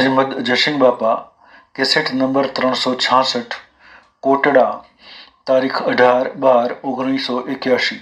શ્રીમદ જયસિંહ બાપા cassette number 366 Kotda તારીખ 18/12/1981।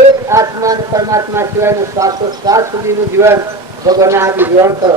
એક આત્મા અને પરમાત્મા સિવાયનું શ્વાસોશ્વાસ સુધીનું જીવન ભગવાનના હાથે જીવન કરો.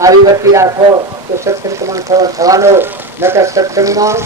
આવી વૃત્તિ રાખો તો સત્સંગ તમને થવાનો. નકર સત્સંગમાં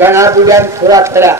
ઘણા બીજા થોડા ખરા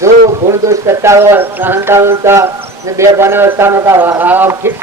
જો ગુણ દોષ કરતા હોય અહંકાર ને બે બનાવસ્તામાં ઠીક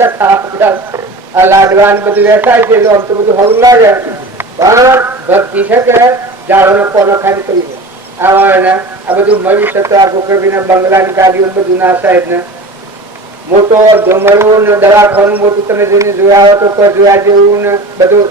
આ લાડવાન બધું વેચાય છે આમ તો બધું હવું લાગે પણ ભક્તિ છે કે જાળો કોનો ખાલી કરી દે આ બધું મળ્યું છે તો આ ગોકળભાઈ બંગલાની ગાડીઓ બધું ના સાહેબ ને મોટો ડોમરું ને દવાખાનું મોટું તમે જોઈને જોયા હો તો કોઈ જોયા જેવું ને બધું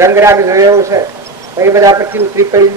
રંગરાગ જોયો છે. એ બધા પછી ઉતરી પડી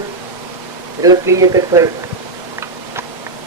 રોટલી એક જ પડી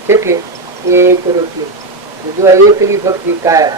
કેટલી એક રોટલી જો એકલી ભક્તિ કાયમ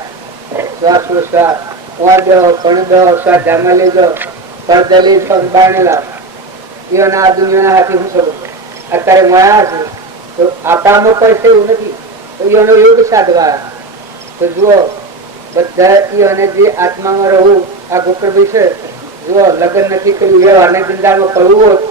શ્વાસોશ્વાસ સ્વાધ્યામાં લેજો પડદા લેજો બાણેલા એના આ દુનિયાના હાથે હું સરું અત્યારે મળ્યા છે તો આપણામાં પૈસા એવું નથી તો એનો યોગ સાધવા તો જુઓ બધા એને જે આત્મામાં રહું આ ગોકળભાઈ છે જુઓ લગ્ન નથી કર્યું વ્યવહારને ધંધામાં કરવું હોત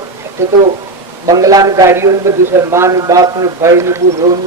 તો બંગલા ની ગાડીઓ બધું છે મા નું બાપ નું ભાઈ નું બુઢું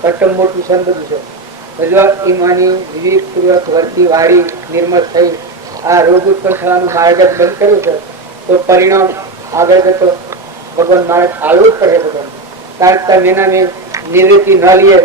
કટમ મોટું છે બધું છે. ઈમાની વિવેકપૂર્વક વર્તી વાળી નિર્મળ થઈ આ રોગ ઉત્પન્ન થવાનું માર્ગ બંધ કર્યું છે તો પરિણામ આગળ જતો ભગવાન માર્ગ આલવું જ પડે ભગવાન. કારણ તમે એના નિવૃત્તિ ન લઈએ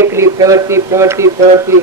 એકલી પ્રવૃત્તિ પ્રવૃત્તિ પ્રવૃત્તિ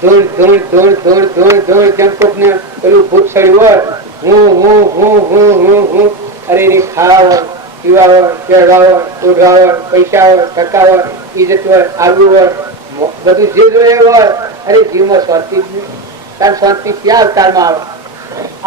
ધૂળ ધૂળ ધૂળ ધૂળ ધૂળ ધૂળ જેમ કોક ને પેલું ભૂખ ચડ્યું હોય હું હું હું હું હું હું અરે ખાવા હોય પીવા હોય પહેરવા હોય ઓઢવા હોય પૈસા હોય ટકા હોય ઇજ્જત હોય આગળ હોય બધું જે જોઈએ હોય અરે જીવમાં શાંતિ જ નહીં. કારણ શાંતિ ક્યાં અવતારમાં આવે?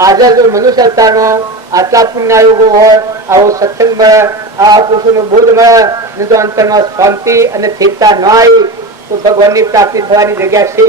આજે જો મનુષ્ય અવતારમાં આટલા પુણ્યયોગો હોય આવો સત્સંગ મળે આવા પુરુષોનો બોધ મળે ને તો અંતરમાં શાંતિ અને સ્થિરતા ન આવી તો ભગવાનની પ્રાપ્તિ થવાની જગ્યા છે.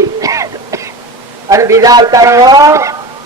અને બીજા અવતારોમાં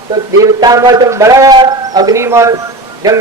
તો દેવતામાં તો બળે અગ્નિમાં જેમ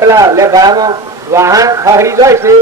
પેલા લેભાળામાં વાહન હરી જાય છે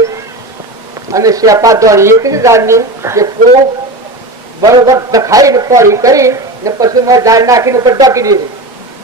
અને શેપા દોડી એક જ જાણની કે કોક બરોબર દખાઈને પડી કરી ને પછી મેં ઝાડ નાખીને ઉપર ઢકી દીધી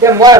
કે મોર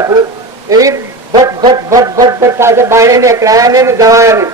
એવી ભટ ભટ ભટ ભટ ભટ સાથે બાયણે નીકળાયા ને જવાયા ને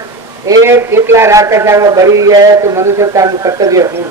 એ એકલા રાકેશામાં બળી ગયા તો મનુષ્ય કામનું કર્તવ્ય હતું.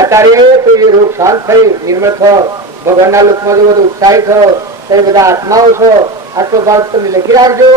અત્યારે તો એ રોગ શાંત થઈ નિર્મળ થયો ભગવાનના લોકમાં જો બધું ઉત્સાહી થયો તમે બધા આત્માઓ છો આટલો ભાગ તમે લખી રાખજો.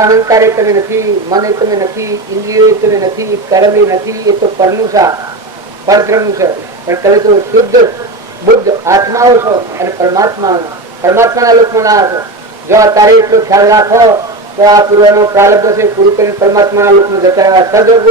અહંકારે તમે નથી, મને તમે નથી, ઇન્દ્રિયો તમે નથી, કર્મ નથી, એ તો પરનું છે પરબ્રહ્મ છે. પણ તમે તો શુદ્ધ બુદ્ધ આત્માઓ છો અને પરમાત્માના લોકમાં ના છો. જો અત્યારે એટલો ખ્યાલ રાખો તો આ પૂર્વનો પ્રારબ્ધ છે પૂરું કરીને પરમાત્માના લોકમાં જતા સદગુરુ.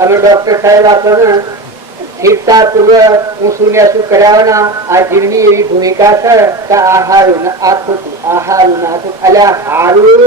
અમે ડોક્ટર સાહેબ આપણને સ્થિરતા પૂર્વક હું શૂન્ય શું કર્યા આ જીવની એવી ભૂમિકા છે કે આ હારું ને આ ખોટું આ હારું ને આ ખોટું અલ્યા હારું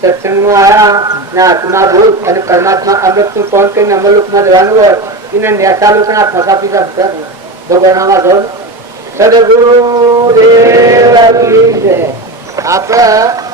સત્સંગમાં આવ્યા ને આત્મા ભૂત અને પરમાત્મા અમૃત નું કોણ કરીને અમરલોકમાં જવાનું હોય એને નેતા લોકો ના ફસા પીસા ભગવાનમાં જો સદગુરુ દેવ. આપણે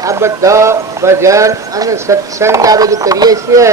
આ બધા ભજન અને સત્સંગ આ બધું કરીએ છીએ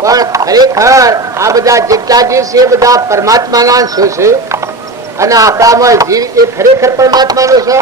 પણ ખરેખર આ બધા જેટલા જે છે બધા પરમાત્માના અંશો છે અને આપણામાં જીવ એ ખરેખર પરમાત્માનો છે.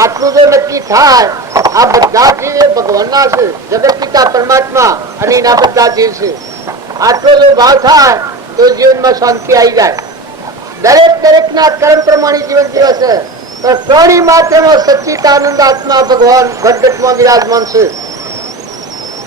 આટલું જો નક્કી થાય આ બધા જીવ એ ભગવાનના છે જગત પિતા પરમાત્મા અને એના બધા જીવ છે. આટલો જો ભાવ થાય તો જીવનમાં શાંતિ આવી જાય. દરેક ના કર્મ પ્રમાણે જીવન જીવે છે પણ પ્રાણી માત્રનો સચ્ચિદાનંદ આત્મા ભગવાન ઘટઘટમાં વિરાજમાન છે.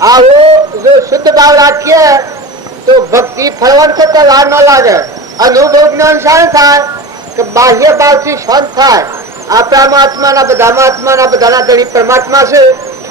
આવો જો શુદ્ધ ભાવ રાખીએ તો ભક્તિ ફળવાનું કરતા વાર ન લાગે. અનુભવ જ્ઞાન શાંત થાય કે બાહ્ય ભાવથી શાંત થાય. આપણામાં આત્માના બધાના ધણી પરમાત્મા છે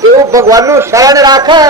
એવું ભગવાનનું શરણ રાખે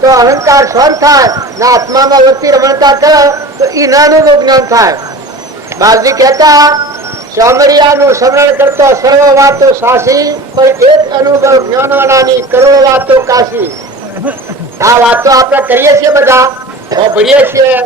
તો અહંકાર શાંત થાય ને આત્મામાં વૃત્તિ રમણતા કરે તો એના અનુભવ જ્ઞાન થાય. બાજી કહેતા સોમરિયાનું સ્મરણ કરતો સર્વ વાતો સાસી પણ એક અનુભવ જ્ઞાનવાનાની કરોડો વાતો કાશી. આ વાતો આપણે કરીએ છીએ બધા ભણીએ છીએ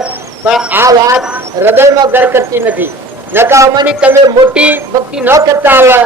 પણ આ વાત હૃદયમાં ઘર કરતી નથી. નકામની તમે મોટી ભક્તિ ન કરતા આવે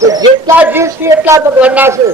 તો જેટલા જીવ છે એટલા ભગવાનના છે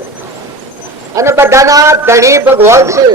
અને બધાના ધણી ભગવાન છે.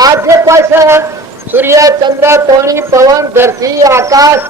આ જે કોઈ છે સૂર્ય ચંદ્ર પાણી પવન ધરતી આકાશ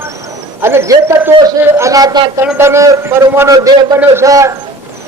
અને જે તત્વો છે અનાજના કણ બને પરમાણુ દેહ બન્યો છે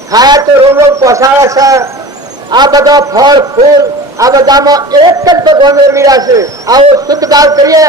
ખાયા તો રોમ રોમ પોસાડે છે આ બધા ફળ ફૂલ આ બધામાં એક જ ભગવાન મેળવ્યા છે આવો શુદ્ધ ભાવ કરીએ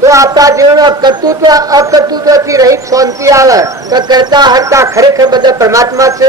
તો આપણા જીવનમાં કર્તૃત્વ અકર્તૃત્વ થી રહિત શાંતિ આવે તો કરતા હરતા ખરેખર બધા પરમાત્મા છે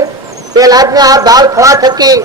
પેલા જ આ ભાવ થવા થકી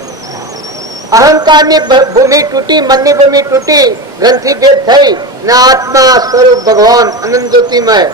અહંકાર ની ભૂમિ તૂટી મનની ભૂમિ તૂટી ગ્રંથિ ભેદ થઈ ને આત્મા સ્વરૂપ ભગવાન અનંત જ્યોતિમય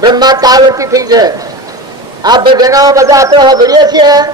બ્રહ્મા પાર્વતી થઈ જાય આ ભજનો બધા આપણે સાંભળીએ છીએ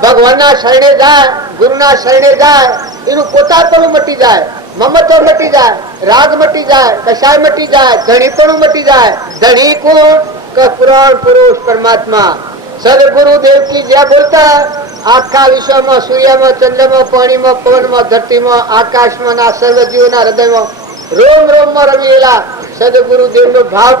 ભગવાન ના શરણે જાય ગુરુ ના શરણે જાય એનું પોતાપણું મટી જાય મમત્વ મટી જાય રાગ મટી જાય કશાય મટી જાય ધણીપણું મટી જાય ધણી કોણ પુરાણ પુરુષ પરમાત્મા સદગુરુ દેવજી જ્યાં બોલતા આખા વિશ્વમાં સૂર્યમાં ચંદ્રમાં પાણીમાં પવનમાં ધરતીમાં આકાશમાં ના સર્વજીવોના હૃદયમાં રોમ રોમમાં રમેલા સદગુરુદેવ નો ભાવ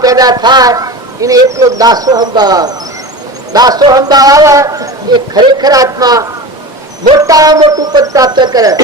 પેદા થાય એને એટલો દાસો હંભાવ આવે એ ખરેખર આત્મા મોટામાં મોટું પદ પ્રાપ્ત કરે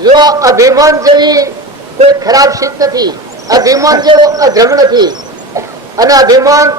જો અભિમાન જેવી કોઈ ખરાબ સિદ્ધ નથી અભિમાન જેવો અધર્મ નથી અને અભિમાન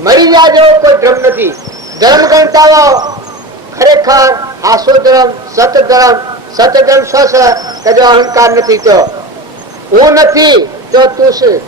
મરી જાય જેવો કોઈ ધર્મ નથી ધર્મ ગણતાઓ ખરેખર આસો ધર્મ સતધર્મ સતધર્મ સ્વસ કે જો અહંકાર નથી તો હું નથી તો તું છે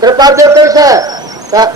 કૃપાદેવ કહે છે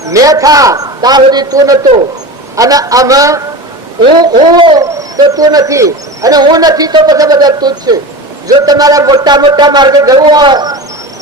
મેં થા ત્યાં સુધી તું નતું અને આમાં હું તો તું નથી અને હું નથી તો પછી બધા તું જ છે જો તમારા મોટા મોટા માર્ગે જવું હોય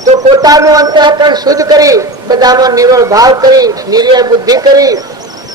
તો પોતાનું અંતઃકરણ શુદ્ધ કરી બધામાં નિર્વળ ભાવ કરી નિર્ય બુદ્ધિ કરી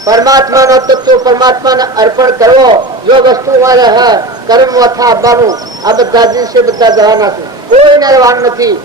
પરમાત્માનો તત્વ પરમાત્માને અર્પણ કરવો જો વસ્તુ મારે હે કર્મ અથવા આપવાનું આ બધા દિવસે બધા જવાના છે કોઈ રહેવાનું નથી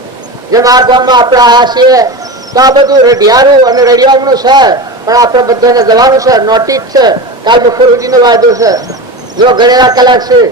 જેમ આ ગામમાં આપણે આયા છીએ તો આ બધું રઢિયારું અને રડિયામણું છે પણ આપણે બધાને જવાનું છે નોટિસ છે કાલ બપોર સુધીનો વાયદો છે જો ગણેલા કલાક છે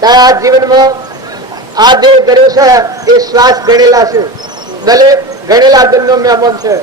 તારા જીવનમાં આ દેહ કર્યો છે એ શ્વાસ ગણેલા છે દરેક ગણેલા દંડનો મહેમાન છે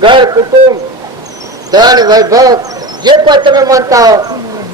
ઘર કુટુંબ ધન વૈભવ જે કોઈ તમે માનતા હો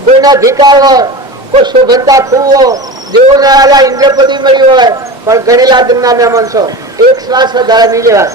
કોઈના અધિકાર હોય કોઈ શોભનતા ખુવો દેવોને આલા ઇન્દ્રપદી મળી હોય પણ ગણેલા દંડના મહેમાન છો એક શ્વાસ વધારે નહીં લેવાય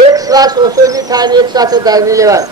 એક શ્વાસ ઓછો નહીં થાય ને એક શ્વાસ વધારે નહીં લેવાય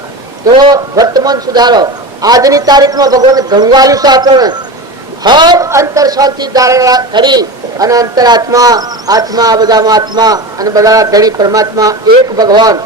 તો વર્તમાન સુધારો આજની તારીખમાં ભગવાન ઘણું આવ્યું છે આપણને હર અંતર શાંતિ ધારણા કરી અને અંતરાત્મા આત્મા બધામાં આત્મા અને બધા ધણી પરમાત્મા એક ભગવાન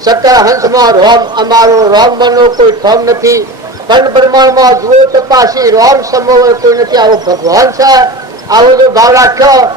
સત્તર હંસમાં રોમ અમારો રોમ બનો કોઈ ઠોમ નથી પણ બ્રહ્માંડમાં જુઓ તપાસી રોમ સમોવ કોઈ નથી આવો ભગવાન છે આવો જો ભાવ રાખ્યો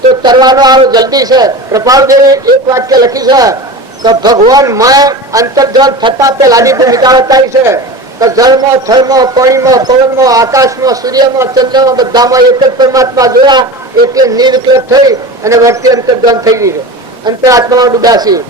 તો તરવાનો આવો જલ્દી છે કૃપાળદેવે એક વાક્ય લખ્યું છે કે ભગવાન મય અંતર્જલ થતા પેલાની ભૂમિકા બતાવી છે કે જળમાં થળમાં પાણીમાં પવનમાં આકાશમાં સૂર્યમાં ચંદ્રમાં બધામાં એક જ પરમાત્મા જોયા એટલે નિર્વિકલ્પ થઈ અને વર્તી અંતર્ધ્યાન થઈ ગઈ છે અંતરાત્મામાં ડૂબ્યા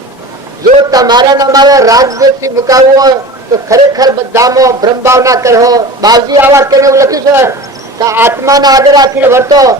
જો તમારે અમારે રાજદેશથી મુકાવવું હોય તો ખરેખર બધામાં બ્રહ્મ ભાવના કરો બાવજી આ વાક્યને એવું લખ્યું છે કે આત્માના આગળ રાખીને વર્તો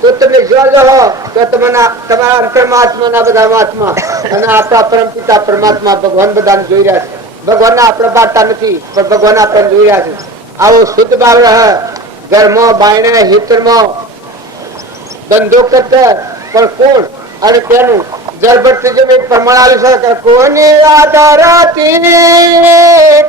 તો તમે જો તો તમારા અંતરમાં આત્માના બધામાં આત્મા અને આપણા પરમ પિતા પરમાત્મા ભગવાન બધાને જોઈ રહ્યા છે ભગવાનના આપણે બાળતા નથી પણ ભગવાન આપણને જોઈ રહ્યા છે આવો શુદ્ધ ભાવ રહે ઘરમાં બાયણે હિતરમાં ધંધો કરતા પણ કોણ અને તેનું જળભરથી જેમ એક પ્રમાણ આવી શકે કોની આધારથી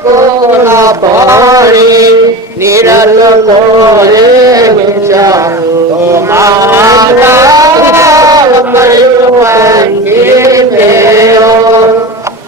કોના ભાણી નિરત કોરે વિચારો મારા મયુરંગી મેરો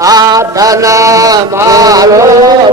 આ ધન મારો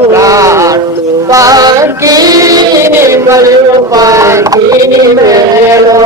પ્રાણ પાંકી મયુરંગી મેરો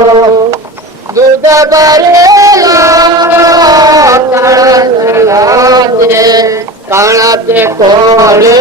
દૂધ ભરેલા કાણાતે કોળે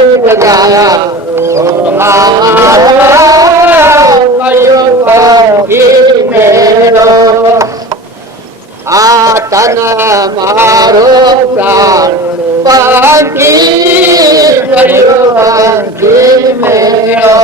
આ તન મારો પ્રાણ પાકી મેળો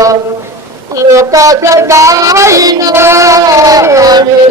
લોક સદાઈ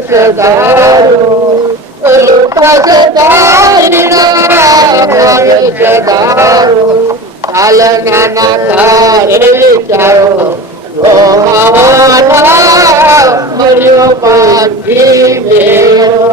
સદારું લોક સદાઈ સદારું કાલ નાના તારે ચારો મળ્યો પાકી મેળો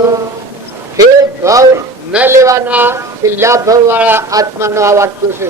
ભાવ ન લેવાના છેલ્લા ભાવ વાળા આત્માનો આ વાક્યો છે.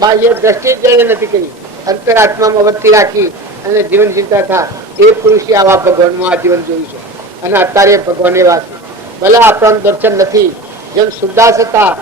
બાહ્ય દ્રષ્ટિ જેને નથી કરી, અંતરાત્મામાં વૃત્તિ રાખી અને જીવન ચિંતા થાય એ પુરુષે આવા ભગવાનનું આ જીવન જોયું છે. અને અત્યારે ભગવાન એવા છે. ભલે આપણને દર્શન નથી. જેમ સુરદાસ હતા,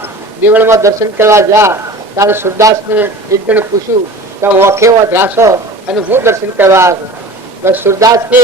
દેવળમાં દર્શન કરવા જા ત્યારે સુરદાસ ને એક જણે પૂછ્યું કે ઓખે રાસો અને હું દર્શન કરવા આવ્યો છું. સુરદાસ કે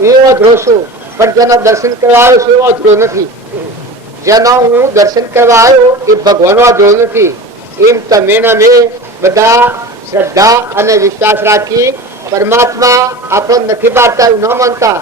હું અધરો છું, પણ જેના દર્શન કરવા આવ્યો છું એવો અધરો નથી. જેનો હું દર્શન કરવા આવ્યો એ ભગવાનનો અધરો નથી. એમ તમે ને મેં બધા શ્રદ્ધા અને વિશ્વાસ રાખી પરમાત્મા આપણને નથી પાડતા એવું ન માનતા.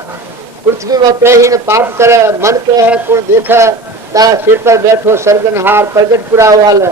પૃથ્વીમાં પહેરીને પાપ કરે, મન કહે કોણ દેખે, તારા શીર પર બેઠો સર્જનહાર પ્રગટ પુરાવો હાલે,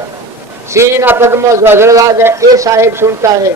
સિંહના પગમાં ઝોઝળ વાગે એ સાહેબ સુનતા હે.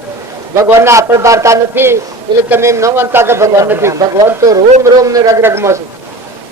ભગવાન ના આપણે પાડતા નથી એટલે તમે એમ ન માનતા કે ભગવાન નથી. ભગવાન તો રોમ રોમ ને રગ રગમાં છે.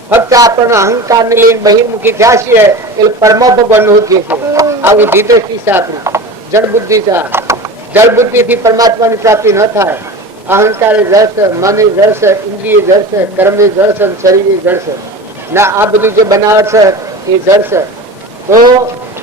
ફક્ત આપણને અહંકાર ને લઈને બહિર્મુખી થયા છીએ એટલે પરમા ભગવાન નું ઉઠીએ છીએ. આ બુદ્ધિ દ્રષ્ટિ છે આપણી, જળ બુદ્ધિ છે. જળ બુદ્ધિ થી પરમાત્માની પ્રાપ્તિ ન થાય. અહંકાર એ જળ છે, મન એ જળ છે, ઇન્દ્રિય જળ છે, કર્મ એ જળ છે, શરીર એ જળ છે. ના આ બધું જે બનાવટ છે એ જળ છે. તો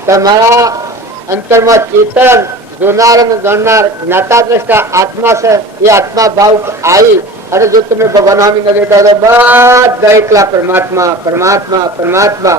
તમારા અંતરમાં ચેતન જોનાર અને ગણનાર જ્ઞાતા દ્રષ્ટા આત્મા છે. એ આત્મા ભાવ આવી અને જો તમે ભગવાન સ્વામી નજર કરો તો બધા એકલા પરમાત્મા પરમાત્મા પરમાત્મા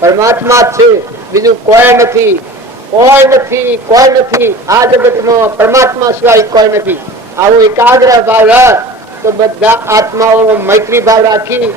પરમાત્મા જ છે, બીજું કોઈ નથી. કોઈ નથી, કોઈ નથી. આ જગતમાં પરમાત્મા સિવાય કોઈ નથી. આવો એકાગ્ર ભાવ તો બધા આત્માઓ મૈત્રી ભાવ રાખી,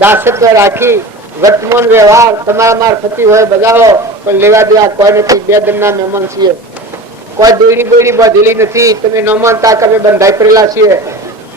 દાસત્વ રાખી, વર્તમાન વ્યવહાર તમારા મારફતી હોય બજાવો, પણ લેવા દેવા કોઈ નથી. બે દરના મહેમાન છીએ. કોઈ દોડી બોડી બાંધેલી નથી. તમે ન માનતા કે અમે બંધાઈ પડેલા છીએ.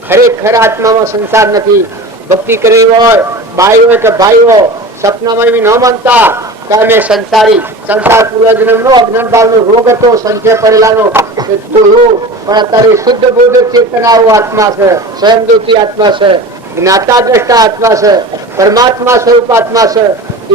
ખરેખર આત્મામાં સંસાર નથી. ભક્તિ કરવી હોય ભાઈ હોય કે ભાઈ હો, સપનામાં એવી ન માનતા કે અમે સંસારી. સંસાર પૂર્વજન્મ નો અજ્ઞાન ભાવ નો રોગ હતો, સંશય પડેલાનો, પણ અત્યારે શુદ્ધ બોધ ચેતના આત્મા છે, સ્વયંદોતી આત્મા છે, જ્ઞાતા દ્રષ્ટા આત્મા છે, પરમાત્મા સ્વરૂપ આત્મા છે.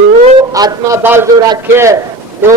એવો આત્મા ભાવ જો રાખીએ તો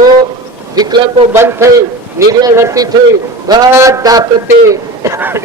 વિકલ્પો બંધ થઈ, નિર્વર્તી થઈ, બધા પ્રત્યે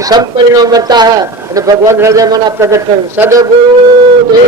સંપરિણામ મળતા હૈ અને ભગવાન હૃદય મના પ્રગટ થયું. સદગુરુ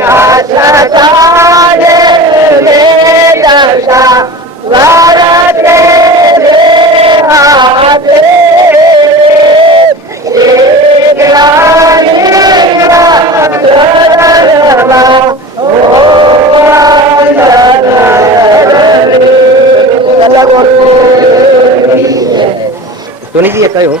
ધોનીજીએ કહ્યું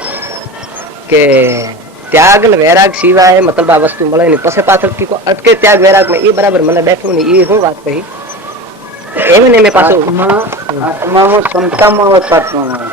કે ત્યાગ ને વૈરાગ સિવાય મતલબ આ વસ્તુ મળે નહીં. પછી પાછળ અટકે ત્યાગ વૈરાગ માં એ બરાબર મને બેઠું નહીં. એ શું વાત કહી એમ ને મેં પાછું આત્મામાં ક્ષમતામાં આત્મામાં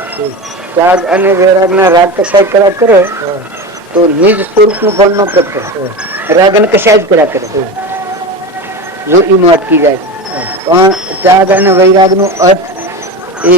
ત્યાગ અને વૈરાગ ના રાગ કસાય કર્યા કરે તો નિજ સ્વરૂપ નું ફળ નો પ્રગટ. રાગ અને કસાય જ કર્યા કરે જો એનું અટકી જાય. પણ ત્યાગ અને વૈરાગ નો અર્થ એ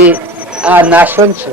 આ નાશવંત છે,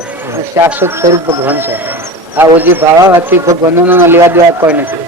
શાશ્વત સ્વરૂપ ભગવાન છે. આ ઓજી ભાવાથી ભગવાન લેવા દેવા કોઈ નથી.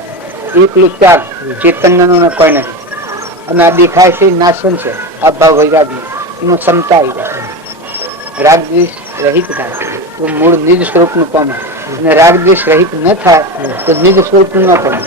એકલું ત્યાગ ચેતન કોઈ નથી. અને આ દેખાય છે નાશવંત છે. આ ભાવ વૈરાગ એનો ક્ષમતા આવી જાય. રાગ દ્વેષ રહિત થાય તો મૂળ નિજ સ્વરૂપ નું પામે, અને રાગ દ્વેષ રહિત ન થાય તો નિજ સ્વરૂપ નું ન પામે.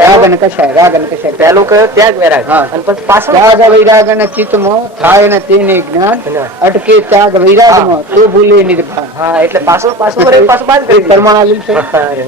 રાગ અને કશાય, રાગ અને કશાય. પહેલું કયો ત્યાગ વૈરાગ, અને પછી પાછળ ત્યાગ વૈરાગ અને ચિત્તમાં થાય ને તેને જ્ઞાન અટકે ત્યાગ વૈરાગ માં તો ભૂલે નિર્ભાન. હા એટલે પાછું પાછું પાછું બાદ કરી પ્રમાણ આલેલ છે.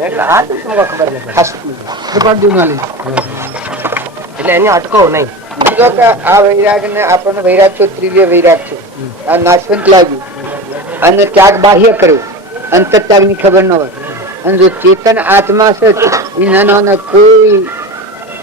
એટલે આ તો શું ખબર નથી. એટલે એને અટકો નહીં. આ વૈરાગ ને આપણને વૈરાગ તો ત્રિવ્ય વૈરાગ છે. આ નાશવંત લાગ્યું અને ત્યાગ બાહ્ય કર્યો, અંતર ત્યાગ ની ખબર ન હોય. અને જો ચેતન આત્મા છે એના કોઈ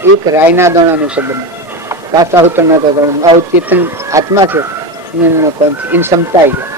એક રાયના દાણાનો સંબંધ કાચા હોતર નતો આવું ચેતન આત્મા છે એની ક્ષમતા આવી જાય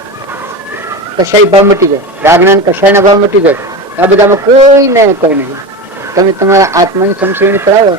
કશાય ભાવ મટી જાય રાગના કશાયના ભાવ મટી જાય આ બધામાં કોઈ નહીં તમે તમારા આત્માની સમશ્રેણી કરાવો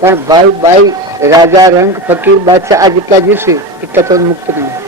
પણ ભાઈ બાઈ રાજા રંગ ફકીર બાદશાહ આ જેટલા જીવશે એટલા તો મુક્ત નહીં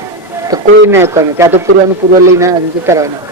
તો કોઈ નહીં કોઈ ત્યાં તો પૂર્વ લઈને કરવાના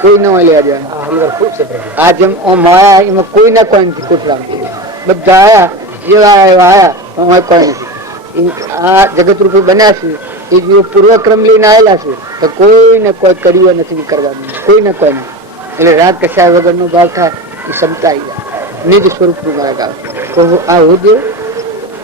કોઈ ન હોય લેવા દેવાના આ જેમ માયા એમાં કોઈ ના કોઈ નથી કોટલામાં બધા આયા જેવા એવા આયા કોઈ નથી આ જગત રૂપે બન્યા છે એ જે પૂર્વક્રમ લઈને આવેલા છે તો કોઈને કોઈ કર્યું નથી કરવાનું કોઈને કોઈ નહીં એટલે રાગ કશાય વગર નો ભાવ થાય એ ક્ષમતા આવી જાય નિજ સ્વરૂપ નું માર્ગ આવે તો આ હું દેવ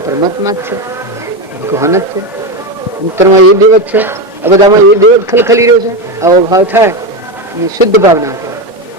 પરમાત્મા જ છે ભગવાન જ છે અંતરમાં એ દેવ જ છે આ બધામાં એ દેવ જ ખલખલી રહ્યો છે આવો ભાવ થાય શુદ્ધ ભાવના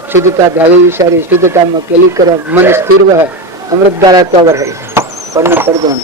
શુદ્ધતા ધારી વિચારી શુદ્ધતામાં કેલી કરે મન સ્થિર હોય અમૃત ધારા તો અવર હોય પણ તરગણ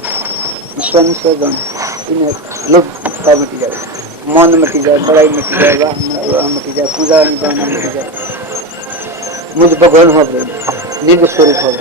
વિશ્વનું સ્વગણ એને લોભ ભાવ મટી જાય મૌન મટી જાય બળાઈ મટી જાય વાહ મટી જાય પૂજાની ભાવના મટી જાય મુझ ભગવાન હોય નિજ સ્વરૂપ હોય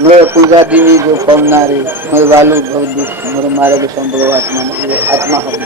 મેં પૂજા દીની જો પામનારી મેં વાલું ભવ દુઃખ મારો મારે વિષમ ભગવાત્મા આત્મા હોય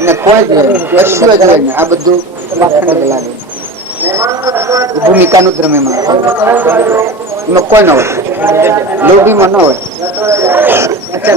એને કોઈ જ નહીં આ બધું લાગે ભૂમિકાનું ધર્મ એમાં કોઈ ન હોય લોભીમાં ન હોય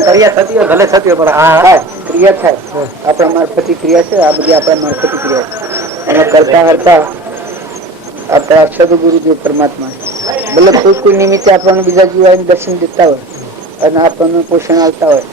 ક્રિયા થતી હોય ભલે થતી હોય પણ ક્રિયા થાય આપણા મારફતી ક્રિયા છે આ બધી આપણા મારફતી ક્રિયા છે અને કરતા કરતા આપણા સદગુરુ જે પરમાત્મા ભલે કોઈ નિમિત્તે આપણને બીજા જીવાને દર્શન દેતા હોય અને આપણને પોષણ આપતા હોય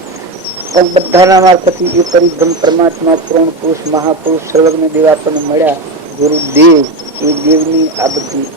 પણ બધાના મારફતી એ પરિભ્રમ પરમાત્મા પૂર્ણ પુરુષ મહાપુરુષ સર્વજ્ઞ દેવ આપણને મળ્યા ગુરુદેવ એ દેવની આ બધી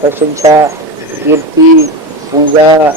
પ્રશંસા કીર્તિ પૂજા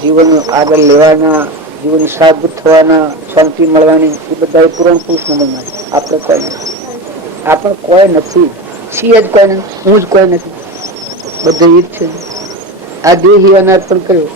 જીવન આગળ લેવાના જીવન સાબિત થવાના શાંતિ મળવાની એ બધા પૂર્ણ પુરુષ નંબરમાં આપણે કોઈ નથી આપણે કોઈ નથી છીએ જ કોઈ નથી હું જ કોઈ નથી બધું એ જ છે આ દેહી અનર્પણ કર્યું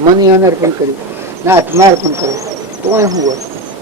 મની અનર્પણ કર્યું ના આત્મા અર્પણ કર્યું તો શું હોય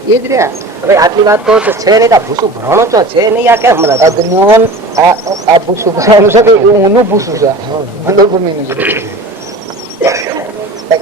એ જ રહ્યા હવે આટલી વાત તો છે નહીં ભૂસું ભ્રણો તો છે નહીં આ કેમ અજ્ઞાન આ ભૂસું ભ્રણું છે કે ઊનું ભૂસું છે મંદોભૂમિનું છે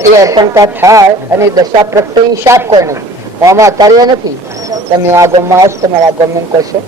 એ અર્પણતા થાય અને દશા પ્રગટે શાપ કોઈ નથી આમાં અત્યારે નથી તમે આ ગામમાં હશ તમારા ગામમાં કશો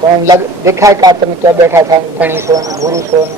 પણ દેખાય કે તમે ત્યાં બેઠા થાય ધણી છો ગુરુ છો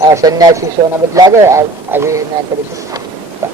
આ સંન્યાસી છો બધું લાગે આવી ના કરી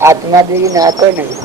આત્મા દેવી ના કોઈ નથી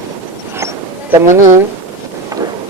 તમને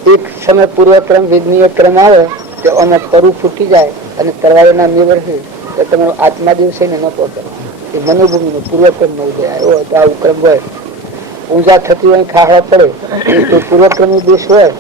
એક સમય પૂર્વક્રમ વિધનીય ક્રમ આવે તો અમે પરુ ફૂટી જાય અને તરવાળો ના નિવર છે તો તમારો આત્મા દિવસે ને ન પહોંચે એ મનોભૂમિ નો પૂર્વક્રમ નો ઉદય આવ્યો તો આવું ક્રમ હોય પૂજા થતી હોય ખાડા પડે એ પૂર્વક્રમ નો દેશ હોય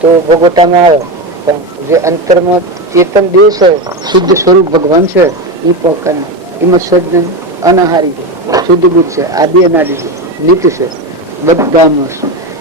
તો ભોગવટામાં આવે પણ જે અંતરમાં ચેતન દેશ હોય શુદ્ધ સ્વરૂપ ભગવાન છે એ પોકન એમાં સજ્જન અનાહારી છે શુદ્ધ બુદ્ધ છે આદિ અનાદિ છે નિત્ય છે બધામાં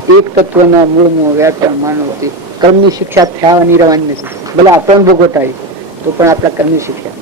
એક તત્વના મૂળમાં વ્યાકરણ માનવતી કર્મની શિક્ષા થવાની રહેવાની નથી ભલે આપણને ભોગવટાવી તો પણ આપણા કર્મની શિક્ષા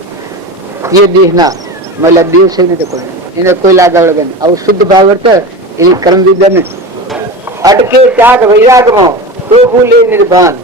એ દેહ ના મતલબ દેવ છે ને કોઈ એને કોઈ લાગાવ લગે આવું શુદ્ધ ભાવ વર્ત એની કર્મ વિદ્યા નથી અટકે ત્યાગ વૈરાગમાં તો ભૂલે નિર્ભાન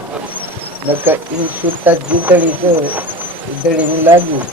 શુદ્ધતા જીતણી છે જીતણી લાગ્યું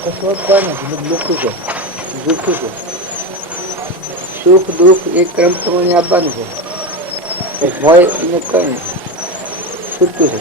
તો શોધવા નથી દુઃખું છે દુઃખું છે સુખ દુઃખ એક ક્રમ પ્રમાણે આપવાનું છે હોય એને કઈ છૂટતું છે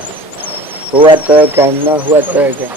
હોવા તો કે ન હોવા તો કે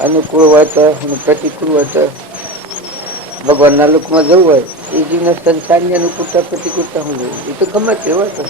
અનુકૂળ હોય તો પ્રતિકૂળ હોય તો ભગવાનના લોકમાં જવું હોય એ જીવના સંસારની અનુકૂળતા પ્રતિકૂળતા હું જોયું એ તો ગમે તે હોય તો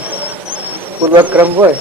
પૂર્વક્રમ હોય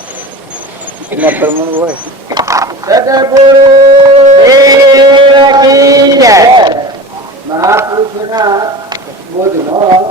એના પ્રમાણ હોય મહાપુરુષોના બોધમાં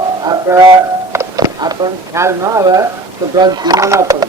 આપણને ખ્યાલ ન આવે તો ભ્રાંતિમાં ન પડે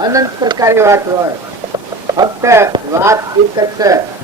અનંત પ્રકારની વાત હોય ફક્ત વાત એક જ છે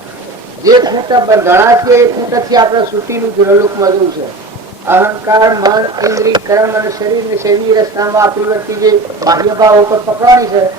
જે ખૂંટા પર ઘણા છે એ ખૂંટાથી આપણે સુટીનું જુરલુકમાં જવું છે અહંકાર મન ઇન્દ્રિય કર્મ અને શરીર ની શરીરની રચનામાં આપણી વચ્ચે જે બાહ્ય ભાવ ઉપર પકડવાની છે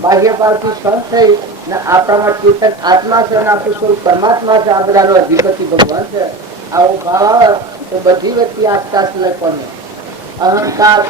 બાહ્ય ભાવથી સંત થઈ ને આપણામાં ચેતન આત્મા છે અને આપણું સ્વરૂપ પરમાત્મા છે આ બધાનો અધિપતિ ભગવાન છે આવો ભાવ આવે તો બધી વ્યક્તિ આસપાસ લખવાની અહંકાર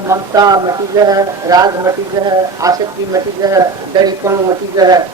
મમતા મટી જાય રાગ મટી જાય આસક્તિ મટી જાય દણીપણું મટી જાય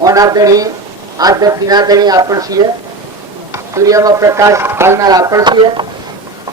ઓના દણી આ ધરતીના દણી આપણ છીએ સૂર્યમાં પ્રકાશ હાલનાર આપણ છીએ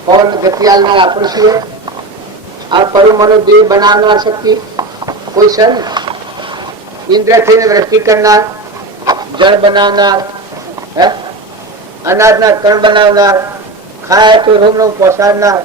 પવન ગતિ આલનાર આપણે છીએ? આ પરમાણુ દેહ બનાવનાર શક્તિ કોઈ છે ને? ઇન્દ્રથી વૃષ્ટિ કરનાર, જળ બનાવનાર, અનાજના કણ બનાવનાર, ખાય તો રોગનું પહોંચાડનાર,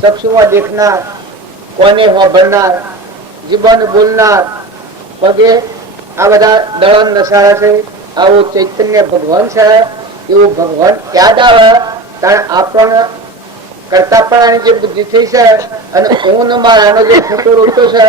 ચક્ષુમાં દેખનાર, કોને હોભરનાર, જીવન બોલનાર, પગે આ બધા દળન નસારા છે. આવું ચૈતન્ય ભગવાન છે. એવું ભગવાન યાદ આવે ત્યારે આપણને કરતાપણાની જે બુદ્ધિ થઈ છે અને હું ને મારાનો જે ખૂંટો રોટો છે,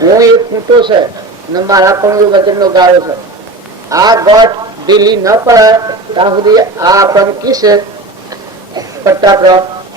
હું એ ખૂંટો છે ને મારા પણ વચનનો ગાળો છે. આ ગોઠ ઢીલી ન પડે ત્યાં સુધી આ આપણને કિસ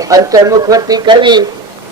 અંતર્મુખ વર્તી કરવી.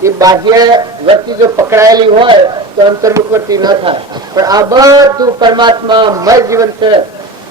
એ બાહ્ય વર્તી જો પકડાયેલી હોય તો અંતર્મુખ વર્તી ન થાય. પણ આ બધું પરમાત્મા મય જીવન છે.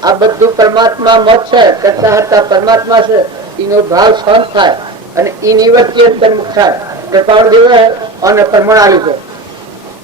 આ બધું પરમાત્મા મત છે. કરતા હતા પરમાત્મા છે. એનો ભાવ શાંત થાય અને એની વચ્ચે અંતર્મુખ થાય. કૃપાળ દેવે અને પ્રમાણ આવ્યું છે.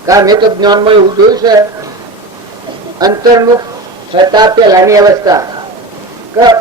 કારણ મેં તો જ્ઞાનમાં એવું જોયું છે, અંતર્મુખ છતાં પેલાની અવસ્થા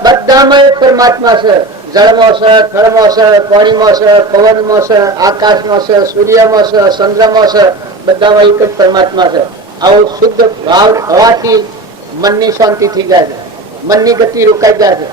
બધામાં એક પરમાત્મા છે. જળમાં છે, થળમાં છે, પાણીમાં છે, પવનમાં છે, આકાશમાં છે, સૂર્યમાં છે, ચંદ્રમાં છે, બધામાં એક જ પરમાત્મા છે. આવું શુદ્ધ ભાવ હોવાથી મનની શાંતિ થઈ જાય છે, મનની ગતિ રોકાઈ જાય છે.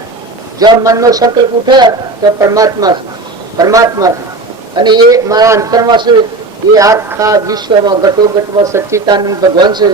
જો મનનો સંકલ્પ ઉઠે તો પરમાત્મા છે, પરમાત્મા છે. અને એ મારા અંતરમાં છે. એ આખા વિશ્વમાં ઘટોઘટમાં સચ્ચિદાનંદ ભગવાન છે.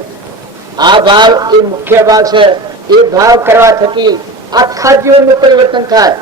આ ભાવ એ મુખ્ય ભાવ છે. એ ભાવ કરવા થકી આખા જીવનનું પરિવર્તન થાય.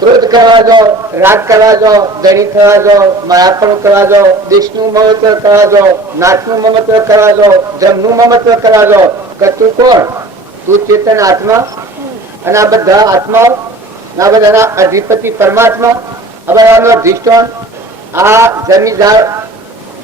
ક્રોધ કરવા દો, રાગ કરવા દો, દૈનિક કરવા દો, માયાપણું કરવા દો, દેશનું મમત્વ કરવા દો, નાચનું મમત્વ કરવા દો, ધર્મનું મમત્વ કરવા દો. કે તું કોણ? તું ચેતન આત્મા અને આ બધા આત્માઓ, આ બધાના અધિપતિ પરમાત્મા, આ બધાનો અધિષ્ઠાન. આ જમીન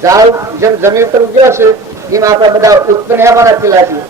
ઝાડ જેમ જમીન પર ઉગ્યો છે એમ આપણે બધા ઉત્પન્ન હેવાના પેલા છીએ.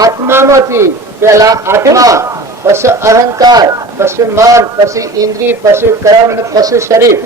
આત્મામાંથી પેલા આત્મા, પછી અહંકાર, પછી મન, પછી ઇન્દ્રિય, પછી કર્મ, પછી શરીર,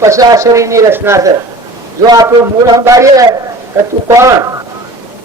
પછી આ શરીરની રચના છે. જો આપણું મૂળ સંભાળીએ કે તું કોણ,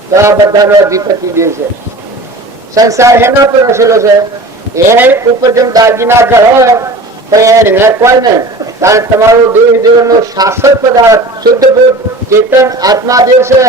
તો આ બધાનો અધિપતિ દેવ છે. સંસાર એના પર વસેલો છે. એને ઉપર જેમ દાગીના ઘર હોય તો એને કોઈ ને કારણ તમારું દેહ દેવનો શાસક પદાર્થ શુદ્ધ ભૂત ચેતન આત્મા દેવ છે.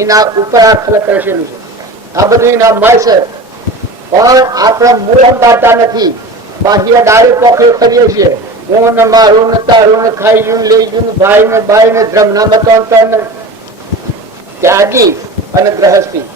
એના ઉપર આ ખલક રહેલું છે. આ બધું એના મય છે. પણ આપણે મૂળ સંભાળતા નથી. બાહ્ય ડાળે પોખરે કરીએ છીએ. હું ને મારું ને તારું ને ખાઈ જું લઈ જું ભાઈ ને બાઈ ને ધ્રમના મતાંતર ને ત્યાગી અને ગ્રહસ્થી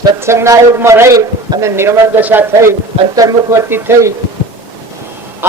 સત્સંગના યુગમાં રહી અને નિર્મળ દશા થઈ, અંતર્મુખવર્તી થઈ,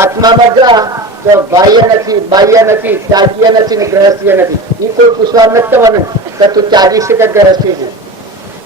આત્મામાં જા તો બાહ્ય નથી, બાહ્ય નથી, ત્યાગીય નથી ને ગ્રહસ્થીય નથી. એ કોઈ પૂછવા નથી કે તું ત્યાગી છે કે ગ્રહસ્થી છે.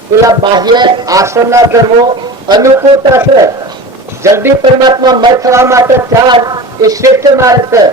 પેલા બાહ્ય આશ્રમના ધર્મો અનુકૂળતા છે. જલ્દી પરમાત્મા મય થવા માટે ત્યાગ એ શ્રેષ્ઠ માર્ગ છે.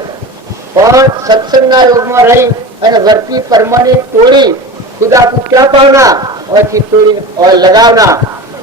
પણ સત્સંગના યોગમાં રહી અને વર્તી પરમાની તોડી ખુદા કો ક્યાં પાવના और खिचड़ी और लगावना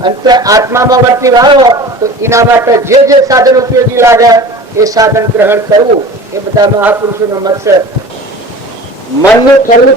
अंतर आत्मा में वर्ती रहो तो इना માટે જે જે સાધન ઉપયોગી લાગે એ સાધન ગ્રહણ કરવું એ બધા મહાપુરુષોનો મત છે. મનનું ખરું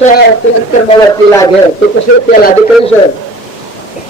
થાય તો અંતરમાં વર્તી લાગે તો પછી પેલા દીકરી છે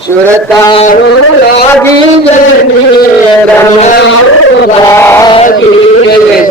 સુરતારો લાગી જની રમાઓ લાગી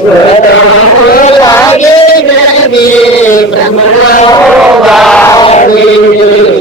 સુરતારો લાગી જની રમાઓ લાગી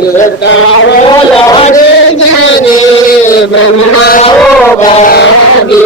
સુરતારો લાગી જની રમાઓ લાગી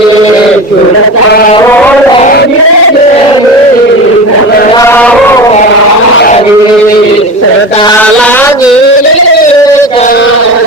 સુરતારો લાગી જની રમાઓ લાગી સુરતા લાગી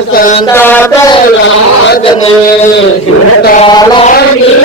સંતા બલાદને સુરતા લાગી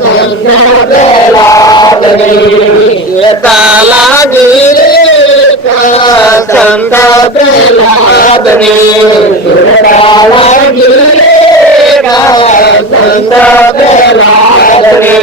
સંતા બલાદને સુરતા લાગી સંતા બલાદને સુરતા લાગી સંતા બલાદને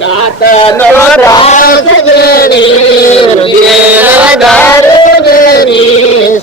કાતનો રાસ ગણી યે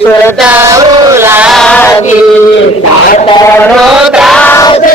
સુરતાઓ લાગી તાતનો દાસ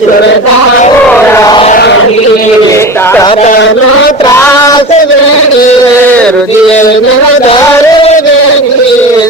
સુરતાઓ લાગી તાતનો ત્રાસ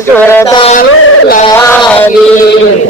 સુરતાઓ લાગી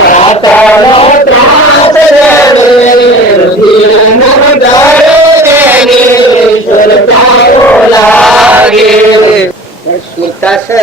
સુરતા છે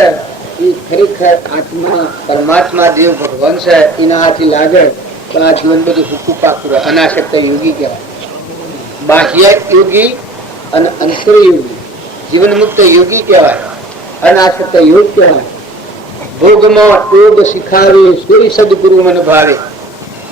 એ ખરેખર આત્મા પરમાત્મા દેવ ભગવાન છે એના હાથી લાગે તો આ જીવન બધું હુકુ પાકું અનાશક્ત યોગી કહેવાય. બાહ્ય યોગી અને અંતર યોગી, જીવન મુક્ત યોગી કહેવાય, અનાશક્ત યોગ કહેવાય. ભોગમાં યોગ શીખાવે સૂર્ય સદગુરુ મન ભાવે.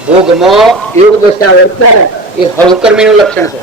ભોગમાં યોગ દશા વર્તાય એ હળકર્મી નું લક્ષણ છે,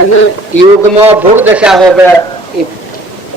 અને યોગમાં ભોગ દશા હોય એ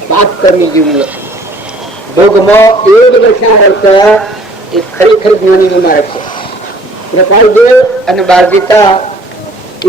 પાપ કર્મી જીવનું લક્ષણ. ભોગમાં યોગ દશા વર્તાય એ ખરેખર જ્ઞાની નું માર્ગ છે. કૃપાલદેવ અને બાળગીતા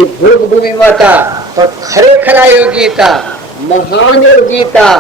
એ ભોગ ભૂમિમાં હતા પણ ખરેખર આ યોગી હતા, મહાન યોગી હતા.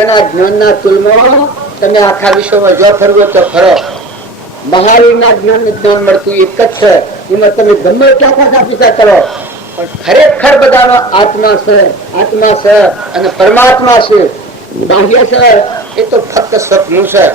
એના જ્ઞાનના તુલમાં તમે આખા વિશ્વમાં જો ફરવો તો ખરો. મહાવીરના જ્ઞાન જ્ઞાન મળતું એક જ છે, એમાં તમે ગમે એટલા પાછા પીછા કરો પણ ખરેખર બધાનો આત્મા છે, આત્મા છે અને પરમાત્મા છે. બાહ્ય છે એ તો ફક્ત સપનું છે.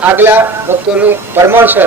આગલા ભક્તોનું પરમાણ છે.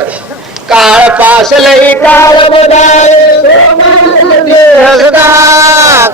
કાળ પાસ લઈ કાળ બધાય,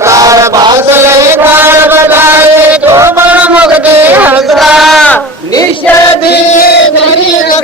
કાળ પાસ લઈ કાળ બધાય તો પણ મુક્તિ હસતા. નિષેધી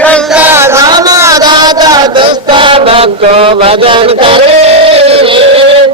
કરતા રામા દાદા દસ્તા ભક્તો ભજન કરે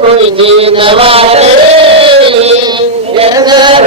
કોઈ નવારે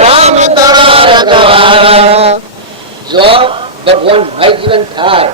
રામ તમારા. જો ભગવાન ભાઈ જીવન થાય,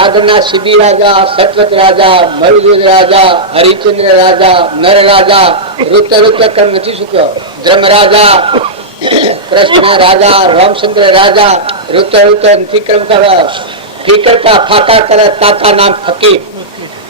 આગળના શિબી રાજા, સત્વત રાજા, મયુર રાજા, હરિચંદ્ર રાજા, નર રાજા ઋત કર્મ નથી શીખ્યો. ધર્મ રાજા, કૃષ્ણ રાજા, રામચંદ્ર રાજા ઋત નથી કર્મ કરવા. ફીકરતા ફાકા કરે તાકા નામ ફકીર.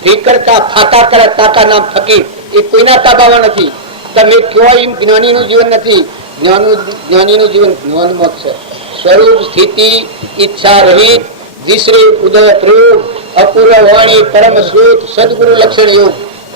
ફીકરતા ફાકા કરે તાકા નામ ફકીર. એ કોઈના તાબામાં નથી. તમે કયો એમ જ્ઞાની નું જીવન નથી. જ્ઞાની નું જીવન જ્ઞાન મત છે. સ્વરૂપ સ્થિતિ ઈચ્છા રહિત વિશ્રી ઉદય પ્રયોગ અપૂર્વ વાણી પરમ શ્રુત સદગુરુ લક્ષણ યોગ.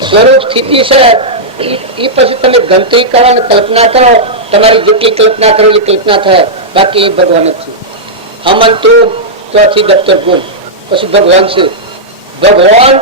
સ્વરૂપ સ્થિતિ છે એ પછી તમે ગણતરી કરો અને કલ્પના કરો. તમારી જેટલી કલ્પના કરો એટલી કલ્પના થાય, બાકી ભગવાન જ છે. હમન તો ચોથી દફતર ગુણ પછી ભગવાન છે. ભગવાન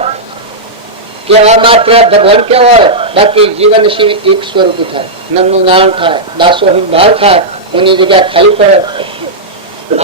કેવા માત્ર ભગવાન કેવાય, બાકી જીવન શિવ એક સ્વરૂપ થાય. નમનું નારાયણ થાય, દાસોહમ ભાવ થાય, એની જગ્યા ખાલી પડે.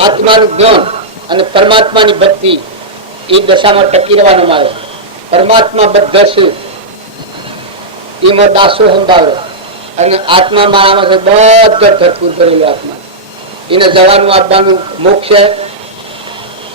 આત્માનું જ્ઞાન અને પરમાત્માની ભક્તિ એ દશામાં ટકી રહેવાનું આવે. પરમાત્મા બધા છે એમાં દાસો સંભાવે અને આત્મા મારામાં છે બધા ભરપૂર ભરેલું આત્મા. એને જવાનું આપવાનું મોક્ષ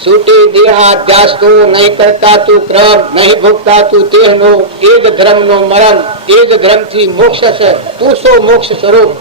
છૂટી દેહાધ્યાસ તું નહીં કરતા તું ક્રમ નહીં ભોગતા તું તેહનો એ જ ધર્મ નો મરણ. એ જ ધર્મ થી મોક્ષ છે. તું સો મોક્ષ સ્વરૂપ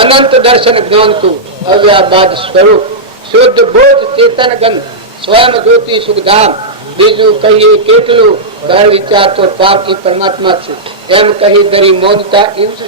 અનંત દર્શન જ્ઞાન તું અવ્યાબાદ સ્વરૂપ શુદ્ધ બોધ ચેતન ગંધ સ્વયં જ્યોતિ સુખધામ. બીજું કહીએ કેટલું ઘર વિચાર તો પાપ થી પરમાત્મા છે. એમ કહી ગરી મૌનતા એમ છે.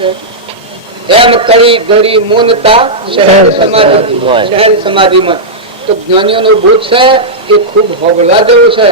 એમ કહી ગરી મૌનતા શહેર સમાધિ, શહેર સમાધિમાં તો જ્ઞાનીઓનું બોધ છે એ ખૂબ હોબળવા જેવું છે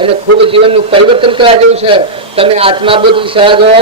અને ખૂબ જીવનનું પરિવર્તન કરવા જેવું છે. તમે આત્મા બોધ સહજો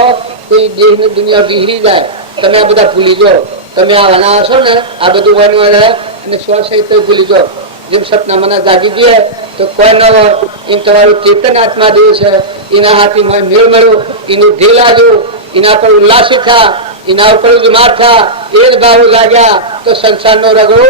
કોઈ દેહની દુનિયા વિહરી જાય, તમે આ બધા ભૂલી જાઓ. તમે આ વના છો ને આ બધું વનવા રહે અને શ્વાસ ભૂલી જાઓ. જેમ સપના મને જાગી દે તો કોઈ ન હોય એમ તમારું ચેતન આત્મા દેવ છે. એના હાથી મેળ મળ્યો, એનું ઢીલ આવ્યું, એના પર ઉલ્લાસ થા, એના ઉપર જ માર થા, એ જ ભાવ લાગ્યા તો સંસારનો રગડો.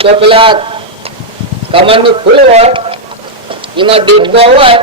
તો પેલા કમળ નું ફૂલ હોય એમાં દેખવા હોય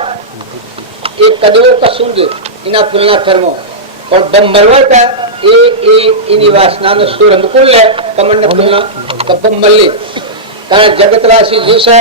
એ કદવો કશું જ એના ફૂલના થર્મો પણ બમ્બર હોય એની વાસનાનો સુર મુકુલ લે કમળના ફૂલના કપમ મળી. કારણ જગતવાસી જે છે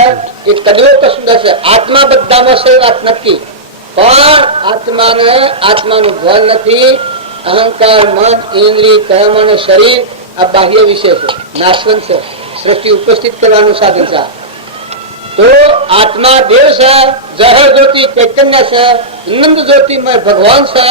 એ કદવો કશું છે. આત્મા બધામાં છે વાત નક્કી, પણ આત્માને આત્માનું ભાન નથી. અહંકાર, મન, ઇન્દ્રિય, કર્મ અને શરીર આ બાહ્ય વિષય છે, નાશવંત છે, સૃષ્ટિ ઉપસ્થિત કરવાનું સાધન છે. તો આત્મા દેવ છે, જહર જ્યોતિ ચૈતન્ય છે, નંદ જ્યોતિમય ભગવાન છે.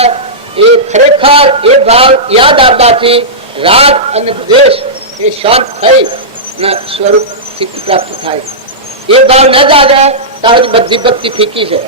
એ ખરેખર એ ભાવ યાદ આવવાથી રાગ અને દ્વેષ એ શાંત થઈ સ્વરૂપ સ્થિતિ પ્રાપ્ત થાય. એ ભાવ ન જાગે ત્યારે બધી ભક્તિ ફીકી છે.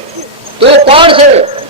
તું કોણ છે?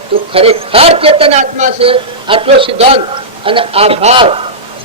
તું ખરેખર ચેતન આત્મા છે. આટલો સિદ્ધાંત અને આ ભાવ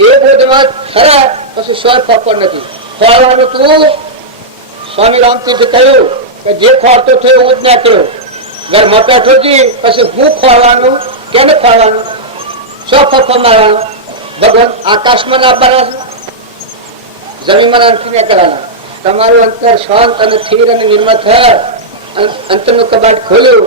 એ બોધમાં ખરા પછી સ્વર ફોકો નથી. ખોળવાનું તું સ્વામી રામતીર્થે કહ્યું કે જે ખોળતો થયો એવું જ ના કર્યો. ઘરમાં બેઠો જી પછી હું ખોળવાનું કેને ખોળવાનું? સ્વ ફોકો મારવાનું? ભગવાન આકાશમાં આપવાના છે, જમીનમાં નથી કરવાના. તમારું અંતર શાંત અને સ્થિર અને નિર્મળ થયા. અંતરનું કબાટ ખોલ્યું,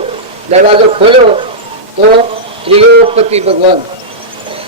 દરવાજો ખોલ્યો તો ત્રિયોપતિ ભગવાન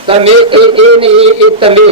તમે એ તમે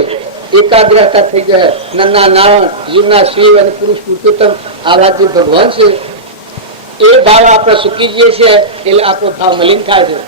એકાગ્રતા થઈ જાય. નન્ના નારાયણ, જીવના શિવ અને પુરુષ પુરુષોત્તમ આવા જે ભગવાન છે એ ભાવ આપણે સુકી જઈએ છીએ એટલે આપણો ભાવ મલિન થાય છે.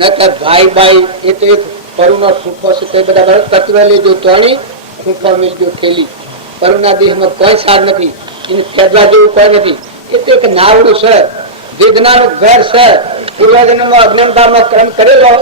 નકર ભાઈ ભાઈ એ તો એક પરુનો ખૂંફો છે. તે બધા તત્વ લેજો તોણી, ખૂંફો મેળજો થેલી. પરુના દેહમાં કોઈ સાર નથી, એને ખેદવા જેવું કોઈ નથી. એ તો એક નાવડું છે, વેદનાનું ઘર છે. પૂર્વજન્મમાં અજ્ઞાનતામાં કર્મ કરેલો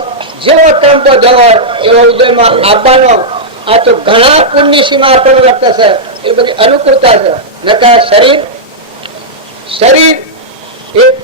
જેવો કર્મ તો જવો એવો ઉદયમાં આવવાનો. આ તો ઘણા પુણ્ય સીમા આપણને વર્તે છે. એ બધી અનુકૂળતા છે. નકર શરીર એક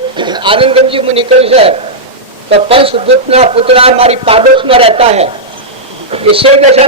આનંદગંજી માં નીકળ્યું છે તો પંચભૂતના પુતળા મારી પાડોશમાં રહેતા है. इसे कैसा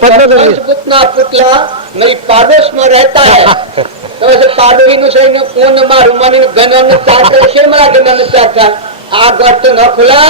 पंचभूतना पुतला मेरी पाड़ोश में रहता है. तो वैसे पाड़ोही नु सही ने कोन मारू मानी गणन चार से मारा गणन चार था. आ घर तो न खुला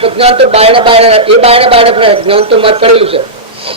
तो ज्ञान तो बायना बायना ए बायना बायना ज्ञान तो मत करेलू છે.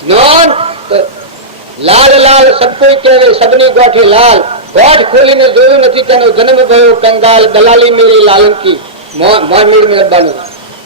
જ્ઞાન તો લાલ લાલ सब कोई कहे सबनी गोठे लाल. गोठ खोलीने જોયું નથી તેનો જન્મ ભયો કંગાલ. દલાલી મેરી લાલન की મોહ મેળ મેળવવાનું.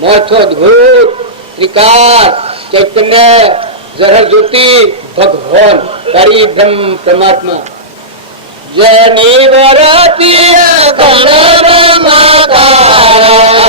મોહ તો અદ્ભુત ત્રિકાર ચૈતન્ય જર જ્યોતિ ભગવાન પરી બ્રહ્મ પરમાત્મા. જની વરતી ગણરમાકાર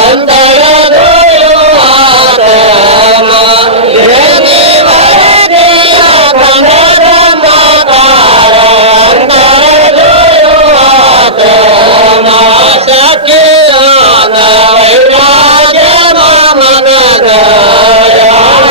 અંદર જોયો આત્મા. જની વરતી ગણરમાકાર અંદર જોયો આત્મા. સખિયા વૈરાગ મન દયા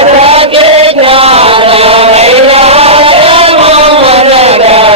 સખે જ્ઞાન વૈરાગ મન દયા.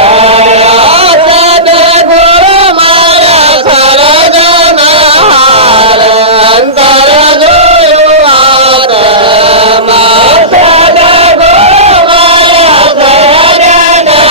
સદગુરુ મારા સરજનહાર અંતર જોયું આત્મા. સદગુરુ મારા સરજનહાર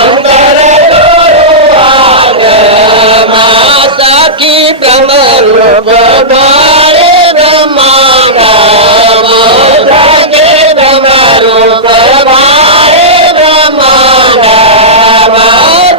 અંતર જોયું આત્મા. સખી બ્રહ્મરૂપ ભારે બ્રહ્માંડ સખી બ્રહ્મરૂપ ભારે બ્રહ્માંડ.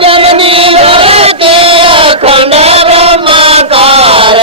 જમની વરતે અખંડ બ્રહ્માકાર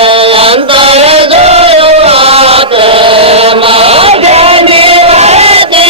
અંતર જોયું આત્મા. જમની વરતે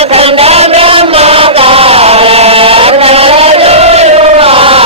અખંડ બ્રહ્માકાર અંતર જોયું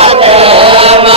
આત્મા.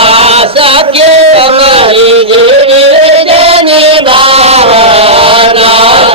સખી અમારી જેવી જેની ભાવના.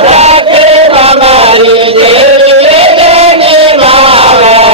સખી અમારી જેવી જેની ભાવના.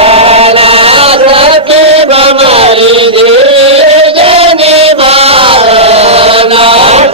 સખી અમારી જેવી જેની ભાવના.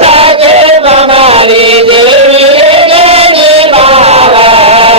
સખી અમારી જેવી જેની ભાવના.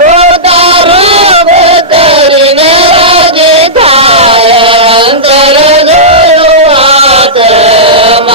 ભૂતારું ભૂતરીને રાજી થાય અંતર જોયું આત્મા.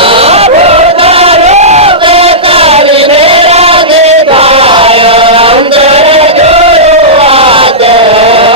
ભૂતારું ભૂતરીને રાજી થાય અંતર જોયું આત્મા.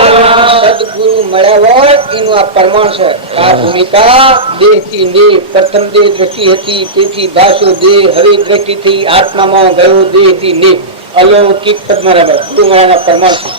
સદગુરુ મળ્યા હોય એનું આ પ્રમાણ છે. આ ભૂમિકા દેહથી ને પ્રથમ દેહ દ્રષ્ટિ હતી તેથી ભાષો દેહ હવે દ્રષ્ટિ થઈ આત્મામાં ગયો દેહથી ને અલૌકિક પદ્મરાબર ગુરુ મળ્યાના પ્રમાણ છે.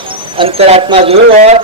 અંતરાત્મા જોયો હોય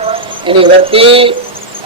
એની વર્તી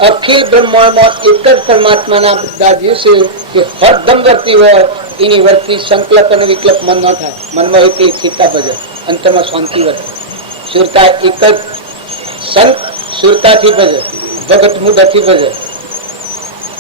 અખિલ બ્રહ્માંડમાં એક જ પરમાત્માના બધા જે છે કે હરદમ વર્તી હોય એની વર્તી સંકલ્પ અને વિકલ્પ મન ન થાય. મનમાં એક સ્થિરતા ભજે, અંતરમાં શાંતિ વધે. સુરતા એક જ સંત સુરતાથી ભજે, ભગત મુદથી ભજે.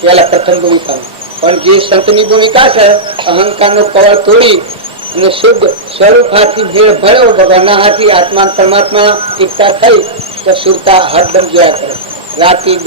પેલા પ્રથમ ભૂમિકા. પણ જે સંતની ભૂમિકા છે અહંકારનો કવળ તોડી અને શુદ્ધ સ્વરૂપ હાથી ભેળ ભળ્યો ભગવાનના હાથી આત્મા પરમાત્મા એકતા થઈ તો સુરતા હરદમ જોયા કરે. રાતી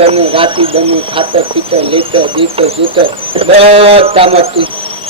બને ખાતર પીતર લેતર દીતર જૂતર બધામાં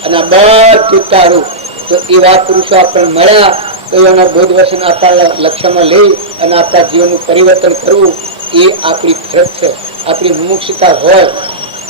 અને બધું તારું. તો એવા પુરુષો આપણને મળ્યા તો એનો બોધ વચન આપણા લક્ષ્યમાં લઈ અને આપણા જીવનનું પરિવર્તન કરવું એ આપણી ફરજ છે. આપણી મુમુક્ષતા હોય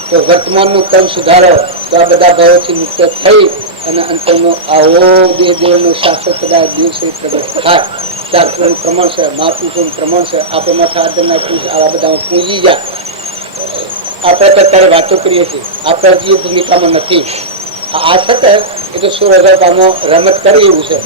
તો વર્તમાનનું કર્મ સુધારો તો આ બધા ભયોથી મુક્ત થઈ અને અંતરનો આવો દેવનો શાસ્ત્ર કદાચ દિવસે પ્રગટ થાય. શાસ્ત્રોનું પ્રમાણ છે, મહાપુરુષોનું પ્રમાણ છે. આપણે માથા આદરના પુરુષ આવા બધા પૂજી જાય. આપણે તો અત્યારે વાતો કરીએ છીએ, આપણા જે ભૂમિકામાં નથી. આ છતાં એ તો 16,000 રમત કરી એવું છે.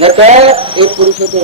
નકર એ પુરુષો તો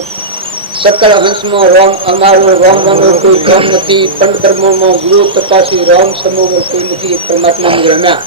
સકળ હંસમાં રોમ અમારો રોમવાનો કોઈ ક્રમ નથી. પંડ ધર્મોમાં ગુરુ તપાસી રોમ સમોવર કોઈ નથી. એ પરમાત્મા રમ્યા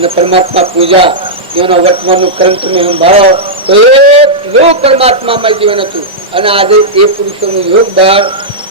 ને પરમાત્મા પૂજા એના વર્તમાનનું કર્મ તમે સંભાળો તો એટલો પરમાત્મામાં જીવન હતું. અને આજે એ પુરુષોનું યોગ બળ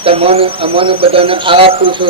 તમને અમને બધાને આવા પુરુષો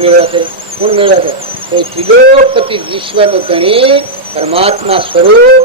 મેળવે છે. કોણ મેળવે છે? કોઈ ત્રિલોકપતિ વિશ્વનો ગણી પરમાત્મા સ્વરૂપ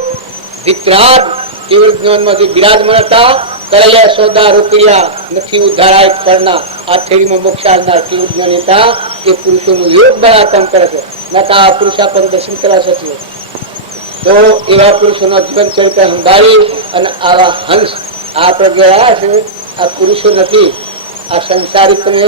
વિતરાગ કેવળ જ્ઞાનમાં જે બિરાજમાન હતા. કરેલા સોદા રોકડિયા નથી ઉધારાય કરના આ થેરીમાં મોક્ષ આવનાર કેવળ જ્ઞાની હતા. એ પુરુષોનું યોગ બળ કામ કરે છે. નકા આ પુરુષ આપણને દર્શન કરવા શકીએ. તો એવા પુરુષોના જીવન ચરિત્ર સંભાળી અને આવા હંસ આપણે ગયા છે. આ પુરુષો નથી. આ સંસારી તમે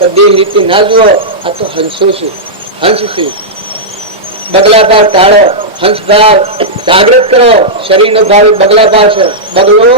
બધી રીતે ના જુઓ. આ તો હંસો છે. હંસ છે. બગલા ભાવ ટાળો. હંસ ભાવ જાગૃત કરો. શરીર નો ભાવ બગલા ભાવ છે. બગલો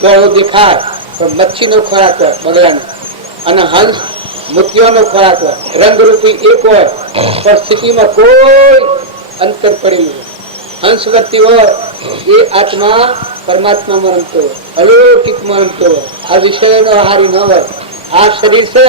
થોડો દેખાય પણ મચ્છી નો ખોરાક હોય બગલાનો. અને હંસ મોતિયાનો ખોરાક હોય. રંગરૂપી એક હોય પણ સ્થિતિમાં કોઈ અંતર પડેલું હોય. હંસવર્તી હોય એ આત્મા પરમાત્મામાં રમતો હોય, અલૌકિકમાં રમતો હોય. આ વિષયનો હારી ન હોય. આ શરીર છે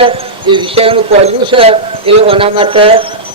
એ વિષયનું પોજવું છે. એ એના માટે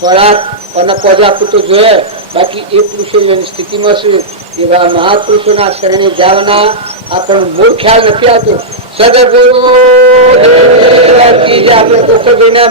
ખોરાક અને પોજા પૂરતો જોઈએ. બાકી એ પુરુષો એની સ્થિતિમાં છે. એવા મહાપુરુષોના શરણે જવાના આપણને મૂળ ખ્યાલ નથી આવતો. સદગુરુ આપણે દુઃખ જોઈને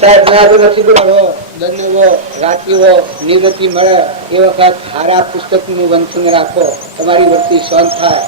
સાહેબ નથી બોલાવો દંડવો રાતીવો નિવૃત્તિ મળે એ વખત સારા પુસ્તકનું વંચન રાખો. તમારી વૃત્તિ શાંત થાય.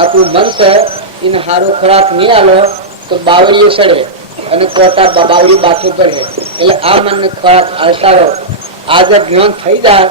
આપણું મન છે એને સારો ખોરાક નહીં આલો તો બાવળીએ સડે અને કોટા બાવળી બાથે પડે. એટલે આ મનને ખોરાક આલતારો. આજે જ્ઞાન થઈ જાય.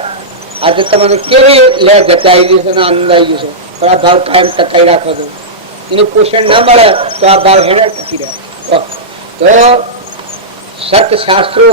આજે તમને કેવી લે જતાઈ જશે અને આનંદ આવી જશે. પણ આ ભાવ કાયમ ટકાઈ રાખો છો. એનું પોષણ ના મળે તો આ ભાવ હેડે ટકી રહે. તો સતશાસ્ત્રો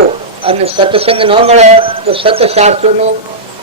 અને સત્સંગ ન મળે તો સતશાસ્ત્રો નો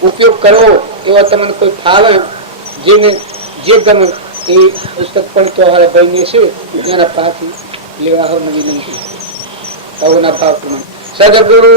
ઉપયોગ કરવો. એવો તમને કોઈ ફાવે જેને જે ગમે એ પુસ્તક પણ તો હવે ભાઈ છે એના પાસેથી લેવા હોય વિનંતી. ના ભાવ પ્રમાણે સદગુરુ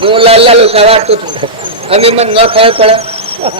હું લાલ સવારતો અમે મને ન ખબર પડે.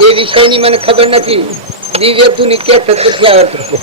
એ વિષયની મને ખબર નથી. દિવ્ય ધુની કે નથી આવડતું.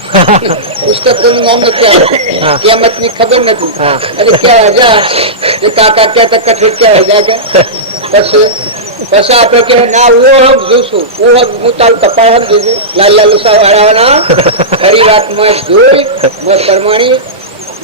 પુસ્તક નું નામ નથી આવડતું. કિયામત ની ખબર નથી. અરે ક્યાં જા એ કાકા ક્યાં કઠેર ક્યાં જા કે પછી આપણે કે ના હું જોઈશું. હું તારું કપાળ જોઈશું. લાલ વાળાના ખરી વાતમાં જોઈ પરમાણી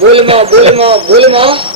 બોલમાં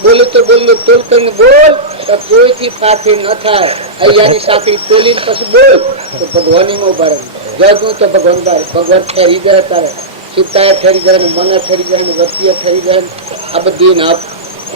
બોલું તો બોલું તોલ કરીને બોલ તો કોઈથી પાસે ન થાય. અહીંયાની સાંકળી તોલી પછી બોલ તો ભગવાન માં ઉભા રહે. જગું તો ભગવાન ઠેરી જાય. તારે ચિત્તા ઠેરી જાય, મને ઠેરી જાય, વસ્તીએ ઠેરી જાય. આ બધું ના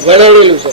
વળેલું છે.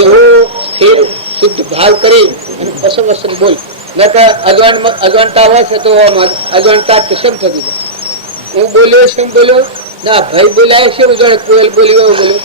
એવું સ્થિર શુદ્ધ ભાવ કરી અને પસંદ વસન બોલ. નકર અજવાણતા હોય છે તો અજવાણતા કિસમ થતી જાય. હું બોલ્યો છે બોલ્યો ના ભાઈ બોલાય છે જાણે કોયલ બોલી એવું બોલ્યો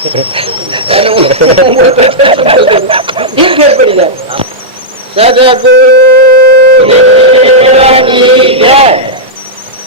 ફેર પડી જાય.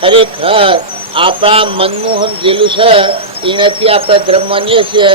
ખરેખર આપણા મનનું સમજેલું છે એનાથી આપણે ધર્મ માનીએ છીએ.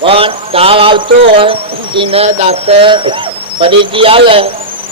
પણ તાવ આવતો હોય એને ડાક્ટર પરેજી આવે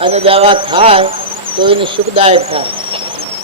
અને દવા ખાય તો એને સુખદાયક થાય.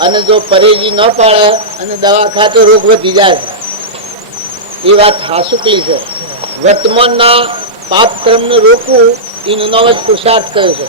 અને જો પરેજી ન પાડે અને દવા ખાય તો રોગ વધી જાય. એ વાત હાસુકલી છે. વર્તમાનના પાપ કર્મને રોકવું એનું નવ જ પુરુષાર્થ કર્યો છે.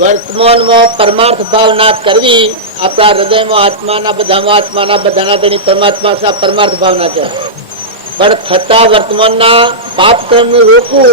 વર્તમાનમાં પરમાર્થ ભાવ ના કરવી. આપણા હૃદયમાં આત્માના બધાના તેની પરમાત્મા છે. પરમાર્થ ભાવના કહેવાય. પણ થતા વર્તમાનના પાપ કર્મને રોકવું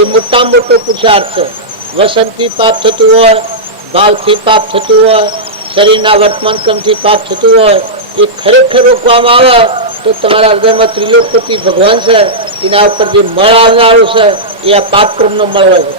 એ મોટા મોટો પુરુષાર્થ છે. વસનથી પાપ થતું હોય, ભાવથી પાપ થતું હોય, શરીરના વર્તમાન ક્રમથી પાપ થતું હોય એ ખરેખર રોકવામાં આવે તો તમારા હૃદયમાં ત્રિલોકપતિ ભગવાન છે, એના ઉપર જે મળ આવનારું છે એ આ પાપ કર્મનો મળ હોય છે.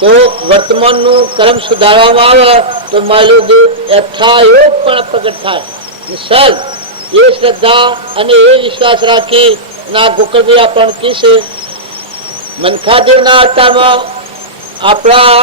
તો વર્તમાનનું કર્મ સુધારવામાં આવે તો માલ્યો દેવ યથાયોગ પણ પ્રગટ થાય. સહજ એ શ્રદ્ધા અને એ વિશ્વાસ રાખી ના ગોકળભાઈ આપણને કહેશે મનખાદેવના અવતારમાં આપણા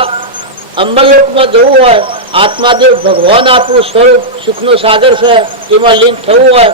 અમરલોકમાં જવું હોય, આત્માદેવ ભગવાન આપણું સ્વરૂપ સુખનો સાગર છે એમાં લીન થવું હોય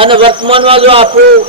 અને વર્તમાનમાં જો આપણું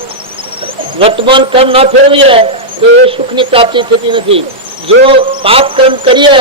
વર્તમાન કર્મ ન ફેરવીએ તો એ સુખની પ્રાપ્તિ થતી નથી. જો પાપ કર્મ કરીએ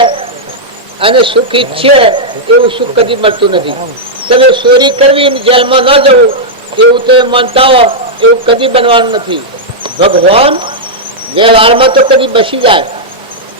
અને સુખ ઈચ્છીએ એવું સુખ કદી મળતું નથી. તમે ચોરી કરવી જેલમાં ન જવું એવું તમે માનતા હો એવું કદી બનવાનું નથી. ભગવાન વ્યવહારમાં તો કદી બસી જાય.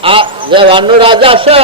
આ વ્યવહારનો રાજા છે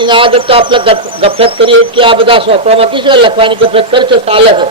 એના આગળ તો આપણે ગફલત કરીએ કે આ બધા સોંપવામાં કીશું લખવાની ગફલત કરે છે ચાલે છે,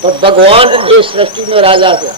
પણ ભગવાન એ સૃષ્ટિનો રાજા છે.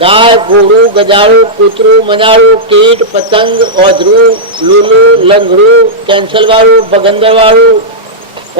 ગાય, ઘોડું, ગજાળું, કૂતરું, મનાળું, કીટ, પતંગ, ઓધરું, લૂલું, લંગડું, કેન્સલ વાળું, બગંદર વાળું,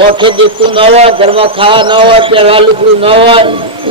ઓખે દેખતું ન હોય, ઘરમાં ખાવા ન હોય, પહેરવા લુગડું ન હોય,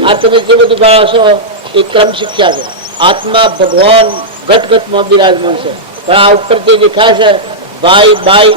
આ તમે જે બધું ભાળો છો એ ક્રમ શીખ્યા છે. આત્મા ભગવાન ઘટઘટમાં બિરાજમાન છે, પણ આ ઉપર જે દેખાય છે ભાઈ બાઈ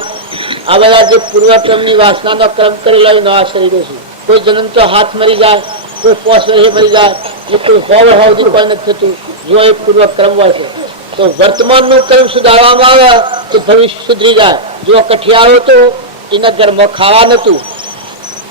આ બધા જે પૂર્વક્રમની વાસનાનો ક્રમ કરેલો એનો આ શરીરો છે. કોઈ જન્મ તો હાથ મરી જાય, કોઈ પોષ વર્ષે મરી જાય, કોઈ હોવ હોવથી કોઈ નથી થતું. જો એ પૂર્વક્રમ હોય છે તો વર્તમાનનું કર્મ સુધારવામાં આવે તો ભવિષ્ય સુધરી જાય. જો કઠિયારો તો એના ઘરમાં ખાવા નતું,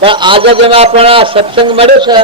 પણ આજે જેમ આપણને આ સત્સંગ મળ્યો છે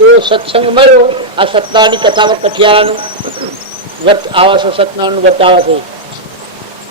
એવો સત્સંગ મળ્યો આ સત્યનારાયણની કથામાં કઠિયારાનું વ્રત આવે છે, સત્યનારાયણનું વ્રત આવે છે.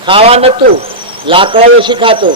ખાવા નતું, લાકડા વેસી ખાતો,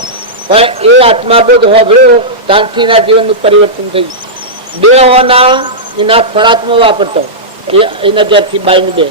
પણ એ આત્માબોધ હોભળ્યો ત્યાંથી એના જીવનનું પરિવર્તન થયું. બે હોવાના એના ખોરાકમાં વાપરતો એના ઘરથી બાઈને બે,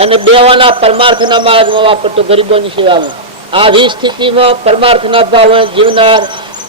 અને બે હોવાના પરમાર્થના માર્ગમાં વાપરતો ગરીબોની સેવામાં. આવી સ્થિતિમાં પરમાર્થના ભાવ જીવનાર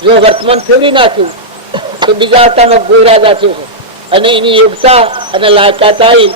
જો વર્તમાન ફેરવી નાખ્યું તો બીજા અવતારમાં ગોરાજા થયો છે. અને એની યોગતા અને લાયકાત આવી.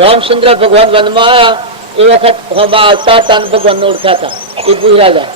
રામચંદ્ર ભગવાન વનમાં આવ્યા એ વખત હોમાં આવતા હતા અને ભગવાનને ઓળખાતા એ ગોરાજા.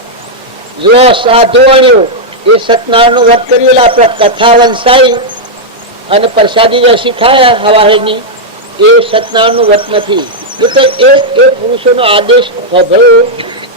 જો સાધુ અણ્યો એ સત્યનારાયણનું વ્રત કર્યું આપણે કથા વંશાઈ અને પ્રસાદી રસી ખાય હવાહેની એ સત્યનારાયણનું વ્રત નથી. એટલે એ પુરુષોનો આદેશ ભળ્યો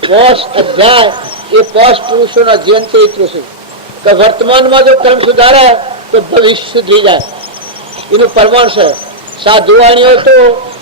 પોષ અધ્યાય એ પોષ પુરુષોના જીવન ચરિત્ર છે કે વર્તમાનમાં જો કર્મ સુધારે તો ભવિષ્ય સુધરી જાય. એનું પ્રમાણ છે. સાધુવાણીઓ તો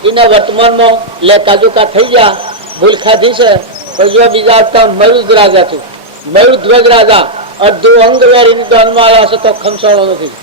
એના વર્તમાનમાં લેકાજોકા થઈ ગયા, ભૂલ ખાધી છે, પણ જો બીજા આવતા મયુદ્ધ રાજા થયું, મયુધ્વજ રાજા અડધું અંગ વેરીને દોનમાં આવ્યા છે તો ખમસાણો નથી.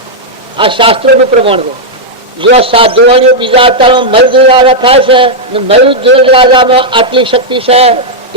આ શાસ્ત્રોનું પ્રમાણ છે. જો સાધુવાણીઓ બીજા અવતારમાં મયુદ્ધ રાજા થાય છે ને મયુદ્ધ રાજામાં આટલી શક્તિ છે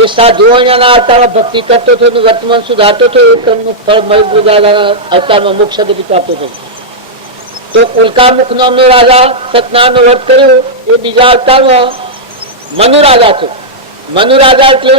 એ સાધુવાણીના અવતારમાં ભક્તિ કરતો હતો, વર્તમાન સુધારતો હતો, એ કર્મનું ફળ મયુદ્ધ રાજાના અવતારમાં મોક્ષ ગતિ પ્રાપ્ત થયું. તો ઉલ્કામુખ નામનો રાજા સત્યનારાયણનું વ્રત કર્યું એ બીજા અવતારમાં મનુ રાજા થયો. મનુ રાજા એટલે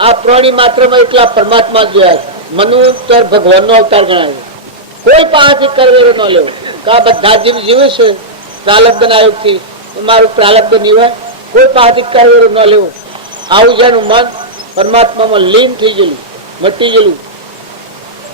આ પ્રાણી માત્રમાં એટલા પરમાત્મા જોયા છે. મનુ તો ભગવાનનો અવતાર ગણાય છે. કોઈ પાસેથી કરવેરો ન લેવો કે આ બધા જીવ જીવે છે પ્રાલબ્ધના યોગથી મારું પ્રાલબ્ધ નિવાય, કોઈ પાસેથી કરવેરો ન લેવો. આવું જેનું મન પરમાત્મામાં લીન થઈ ગયેલું, મટી ગયેલું.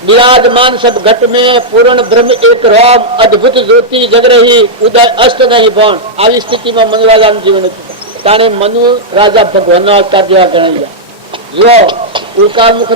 विराजमान सब घट में पूर्ण ब्रह्म एक राम अद्भुत ज्योति जग रही उदय अष्ट नहीं भण. આવી સ્થિતિમાં મનુ રાજાનું જીવન હતું. તાણે મનુ રાજા ભગવાનનો અવતાર જેવા ગણાઈ ગયા. જો ઉલ્કામુખ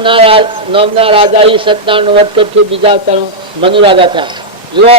નામના રાજા એ સત્યનારાયણ વ્રત કરતું બીજા અવતારમાં મનુ રાજા થયા. જો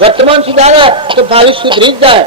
વર્તમાન સુધારે તો ભાવિ સુધરી જ જાય.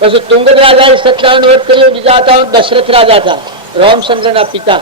પછી તુંગદ રાજા એ સત્યનારાયણ વ્રત કર્યું બીજા અવતારમાં દશરથ રાજા થયા, રામચંદ્રના પિતા.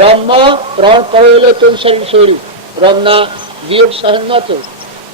રામમાં પ્રાણ પવેલો તો શરીર છોડ્યું. રામના વિયોગ સહન ન થયો.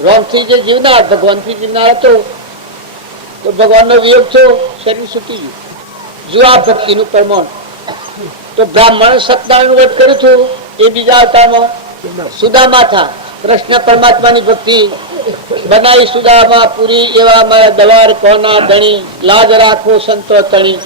રામથી જે જીવનાર ભગવાનથી જીવનાર હતો તો ભગવાનનો વિયોગ થયો, શરીર છૂટી ગયું. જો આ ભક્તિનું પ્રમાણ તો બ્રાહ્મણ સત્યનારાયણ વ્રત કર્યું હતું એ બીજા અવતારમાં સુદામા થા. કૃષ્ણ પરમાત્માની ભક્તિ બનાવી સુદામા પૂરી એવા મારા દવાર કોના ધણી લાજ રાખો સંતો તણી.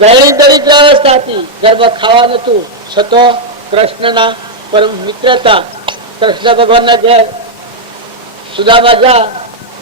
ઘણી દરિદ્ર અવસ્થા હતી, ઘરમાં ખાવા નતું, છતો કૃષ્ણના પરમ મિત્રતા. કૃષ્ણ ભગવાનના ઘેર સુદામા જા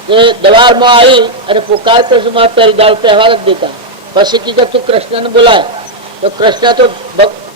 એ દવારમાં આવી અને પુકાર કૃષ્ણમાં પહેરી દાળ પહેવા જ દેતા. પછી કીધું તું કૃષ્ણને બોલાય તો કૃષ્ણ તો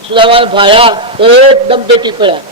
સુદામાને ભાયા તો એકદમ બેટી પડ્યા.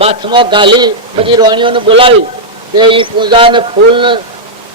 બાથમાં ગાલી બધી રોણીઓને બોલાવી તે પૂજા ને ફૂલ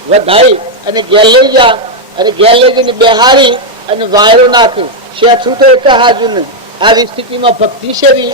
વધાઈ અને ઘેર લઈ જા અને ઘેર લઈ જઈને બેહારી અને વાયરો નાખ્યો. શેઠું તો એક હાજુ નહીં. આવી સ્થિતિમાં ભક્તિ સેવી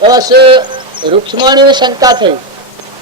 બસ રૂક્ષ્મણીને શંકા થઈ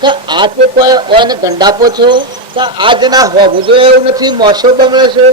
કે આ તો કોઈ ઓને ગંડાપો છો કે આ જના હોવું જોઈએ એવું નથી, મોસો બમણે છે,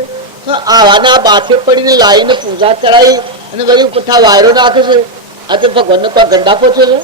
આવાના બાથે પડીને લાવીને પૂજા કરાવી અને બધું પથા વાયરો નાખે છે. આ તો ભગવાનનો કોઈ ગંડાપો છો છે.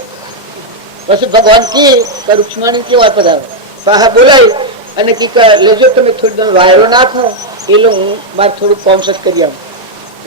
પછી ભગવાન કી રૂક્ષ્મણી કેવા પધારો પાહા બોલાવી અને કી લેજો તમે થોડી વાયરો નાખો એટલે હું મારે થોડું કોમસત કરી આવું.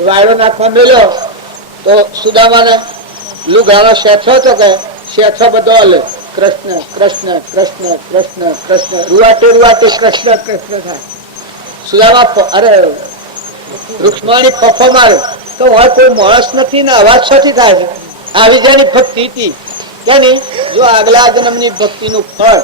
વાયરો નાખવા મેલ્યો તો સુદામાને લુગાનો શેઠો હતો કે શેઠો બધો લે કૃષ્ણ કૃષ્ણ કૃષ્ણ કૃષ્ણ કૃષ્ણ રૂવાટે રૂવાટે કૃષ્ણ કૃષ્ણ થાય. સુદામા અરે રૂક્ષ્મણી ફફો મારે તો હોય કોઈ માણસ નથી ને અવાજ છોથી થાય છે. આવી જેની ભક્તિ હતી તેની જો આગલા જન્મની ભક્તિનું ફળ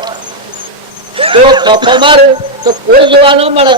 તો ફફો મારે તો કોઈ જોવા ન મળે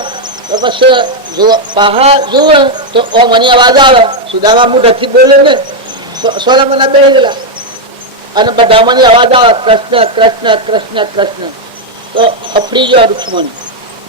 તો પછી જો પહાડ જુએ તો મને અવાજ આવે. સુદામા મુઢથી બોલે ને સોનામાના બે ગયેલા અને બધા મને અવાજ આવે કૃષ્ણ કૃષ્ણ કૃષ્ણ કૃષ્ણ તો અફડી ગયો રૂક્ષ્મણી.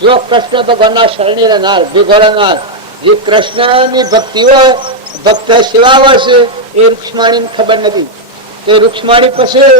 જો કૃષ્ણ ભગવાનના શરણી રહેનાર ભેગો રહેનાર જે કૃષ્ણની ભક્તિ હોય ભક્ત સેવા વર્ષે એ રૂક્ષ્મણીને ખબર નથી. તો રૂક્ષ્મણી પછી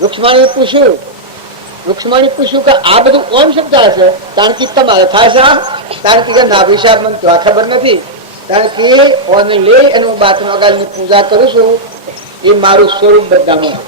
રૂક્ષ્મણી પૂછ્યું કે આ બધું ઓમ શબ્દ હશે કારણ કે તમારે થાય છે કારણ કે નાભી સાહેબ મને તો ખબર નથી કારણ કે ઓને લઈ અને હું બાથના ગાલની પૂજા કરું છું. એ મારું સ્વરૂપ બધામાં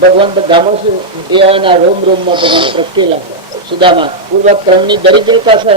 ભગવાન બધામાં છું. એ એના રોમ રોમમાં ભગવાન પ્રગટેલા છે. સુદામા પૂર્વ ક્રમની દરિદ્રતા છે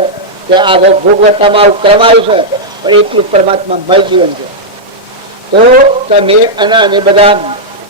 કે આ ભોગવતામાં આવું ક્રમ આવ્યું છે પણ એટલું પરમાત્મા મય જીવન છે. તો તમે અને બધા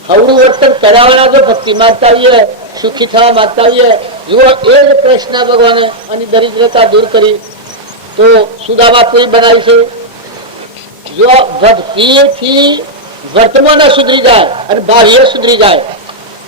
હવડું વર્તન કરાવવાના જો ભક્તિ માંગતા આવીએ સુખી થવા માંગતા આવીએ જુઓ એ જ કૃષ્ણ ભગવાને અને દરિદ્રતા દૂર કરી તો સુદામા પૂરી બનાવી છે. જો ભક્તિથી વર્તમાન સુધરી જાય અને ભાવિએ સુધરી જાય.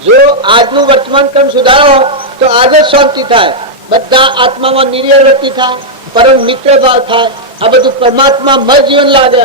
જો આજનું વર્તમાન ક્રમ સુધારો તો આજે શાંતિ થાય, બધા આત્મામાં નિર્વૃત્તિ થાય, પરમ મિત્ર ભાવ થાય, આ બધું પરમાત્મામય જીવન લાગે,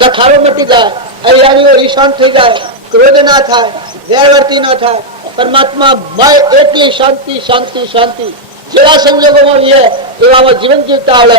દખારો મટી જાય, અયાળીઓ ઈશાન થઈ જાય, ક્રોધ ના થાય, વેરવર્તી ના થાય, પરમાત્મા મય એટલી શાંતિ શાંતિ શાંતિ જેવા સંજોગોમાં રહીએ એવામાં જીવન જીવતા આવડે.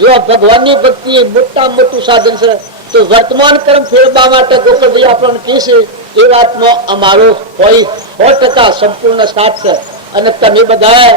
જો ભગવાનની ભક્તિ મોટા મોટું સાધન છે તો વર્તમાન કર્મ ફેરવવા માટે ગોકળભાઈ આપણને કહેશે એ વાતનો અમારો હોય 100% સંપૂર્ણ સાથ છે. અને તમે બધા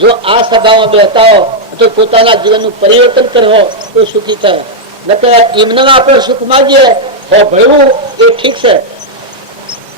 જો આ સભામાં બેહતા હો તો પોતાના જીવનનું પરિવર્તન કરવો તો સુખી થાય. નકર એમને આપણે સુખ માગીએ તો ભણવું એ ઠીક છે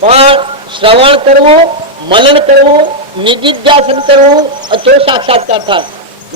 પણ શ્રવણ કરવું, મનન કરવું, નિધિધ્યાસન કરવું તો સાક્ષાત્કાર થાય.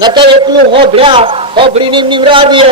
નકર એટલું હોભળીને નિવરા દઈએ.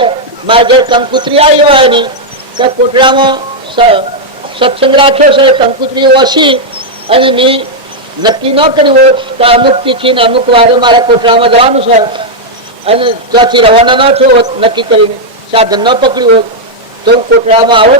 મારે ઘેર કંકુતરી આવી હોય એની કે કોટડામાં સત્સંગ રાખ્યો છે, કંકુતરી ઓછી અને મેં નક્કી ન કર્યું હોય તો અમુક તિથિ ને અમુક વારે મારે કોટડામાં જવાનું છે અને ત્યાંથી રવાના ન થયો હોત નક્કી કરીને સાધન ન પકડ્યું હોત તો હું કોટડામાં આવો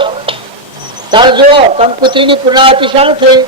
તાર જો કંકુતરીની પૂર્ણાવતી શાણ થઈ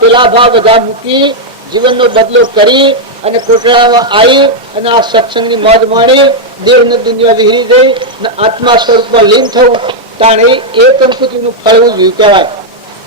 પેલા ભાવ બધા મૂકી જીવનનો બદલો કરી અને કોટડામાં આવી અને આ સત્સંગની મોજ માણી દેવને દુનિયા વિહરી ગઈ અને આત્મા સ્વરૂપમાં લીન થવું તાણે એ કંકુતરીનું ફળવું જોયું કહેવાય.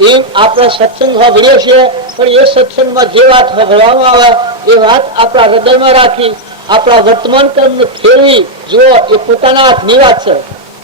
એમ આપણે સત્સંગ સાંભળીએ છીએ પણ એ સત્સંગમાં જે વાત સાંભળવામાં આવે એ વાત આપણા હૃદયમાં રાખી આપણા વર્તમાન કર્મને ફેરવી જુઓ એ પોતાના હાથની વાત છે.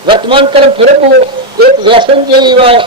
વર્તમાન કર્મ ફેરવવું એક વ્યસન જેવી હોય.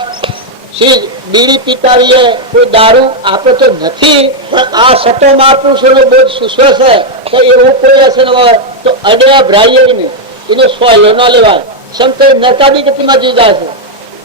બીડી પીતા રહીએ કોઈ દારૂ આપણે તો નથી પણ આ સટો મહાપુરુષોનો બહુ સુસ્વ છે તો એવું કોઈ વ્યસન હોય તો અડ્યા ભરાઈએ નહીં એનો સોયલો ન લેવાય. શંકર નરકાદી ગતિમાં જીવ જાય છે.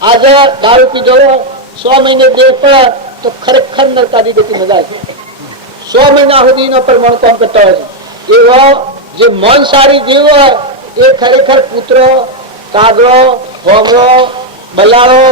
આજે દારૂ પીધો 100 મહિને દેહ પડે તો ખરેખર નરકાદી ગતિમાં જાય છે. 100 મહિના સુધીનો પરમાણુ કામ કરતા હોય છે. એવો જે મન સારી જીવ હોય એ ખરેખર કૂતરો, કાગડો, ભોમરો, બલાડો,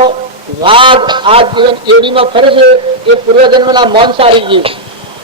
વાઘ આ જીવન એડીમાં ફરે છે એ પૂર્વજન્મના મન સારી જીવ.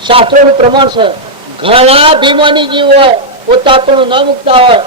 શાસ્ત્રોનું પ્રમાણ છે. ઘણા અભિમાની જીવ હોય પોતાપણું ન મૂકતા હોય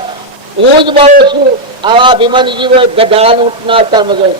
હું જ બહુ છું આવા અભિમાની જીવ હોય ગધાડાનું ઊંટના અવતારમાં જાય છે.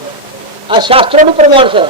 આ શાસ્ત્રોનું પ્રમાણ છે.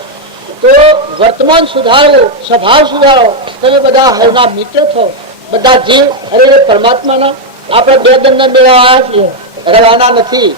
તો વર્તમાન સુધારવું, સ્વભાવ સુધારો. તમે બધા હરના મિત્ર થો. બધા જીવ અરે પરમાત્માના આપણે બે દંડ મેળવવા છીએ, રહેવાના નથી.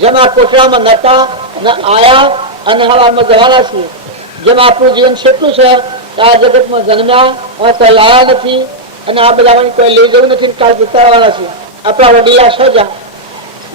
જેમ આ કોટડામાં નતા ન આયા અને હવામાં જવાના છીએ. જેમ આપણું જીવન છેટલું છે આ જગતમાં જન્મ્યા તો લાયા નથી અને આ બધા કોઈ લઈ જવું નથી, કાલ જતાવાળા છે. આપણા વડીલા સોજા,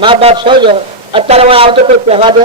મા બાપ સોજો, અત્યારે આવતો કોઈ કહેવા દે?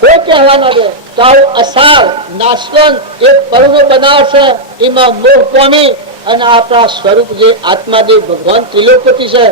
કોઈ કહેવા ના દે. તો આવું અસાર નાશવંત એક પર્વ બનાવશે, એમાં મોહ પામી અને આપણા સ્વરૂપ જે આત્માદેવ ભગવાન ત્રિલોકપતિ છે,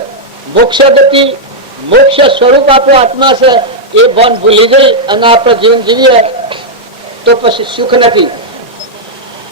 મોક્ષ ગતિ મોક્ષ સ્વરૂપ આપણો આત્મા છે, એ ભાન ભૂલી ગઈ અને આપણે જીવન જીવીએ તો પછી સુખ નથી.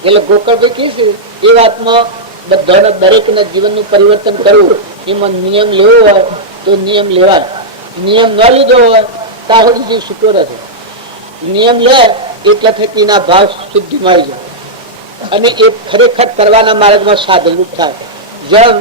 એટલે ગોકળભાઈ કહે છે એ વાતમાં બધાને દરેકને જીવનનું પરિવર્તન કરવું, એમાં નિયમ લેવો હોય તો નિયમ લેવાય. નિયમ ન લીધો હોય ત્યાં સુધી જીવ છૂટો રહેશે. નિયમ લે એટલે થકી ના ભાવ શુદ્ધિ મળી જાય અને એ ખરેખર કરવાના માર્ગમાં સાધનરૂપ થાય. જેમ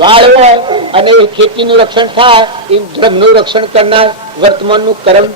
વાળ હોય અને એ ખેતીનું રક્ષણ થાય, એમ ધર્મનું રક્ષણ કરનાર વર્તમાનનું કર્મ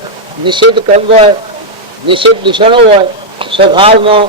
નિષેધ કર્મ હોય, નિષેધ દૂષણો હોય, સ્વભાવમાં,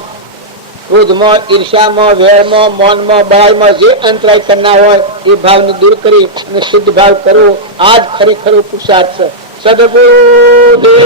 ક્રોધમાં, ઈર્ષામાં, વેરમાં, મૌનમાં, બળાઈમાં જે અંતરાય કરનાર હોય એ ભાવને દૂર કરી અને શુદ્ધ ભાવ કરવો, આ જ ખરેખર પુરુષાર્થ છે. સદગુરુ દેવ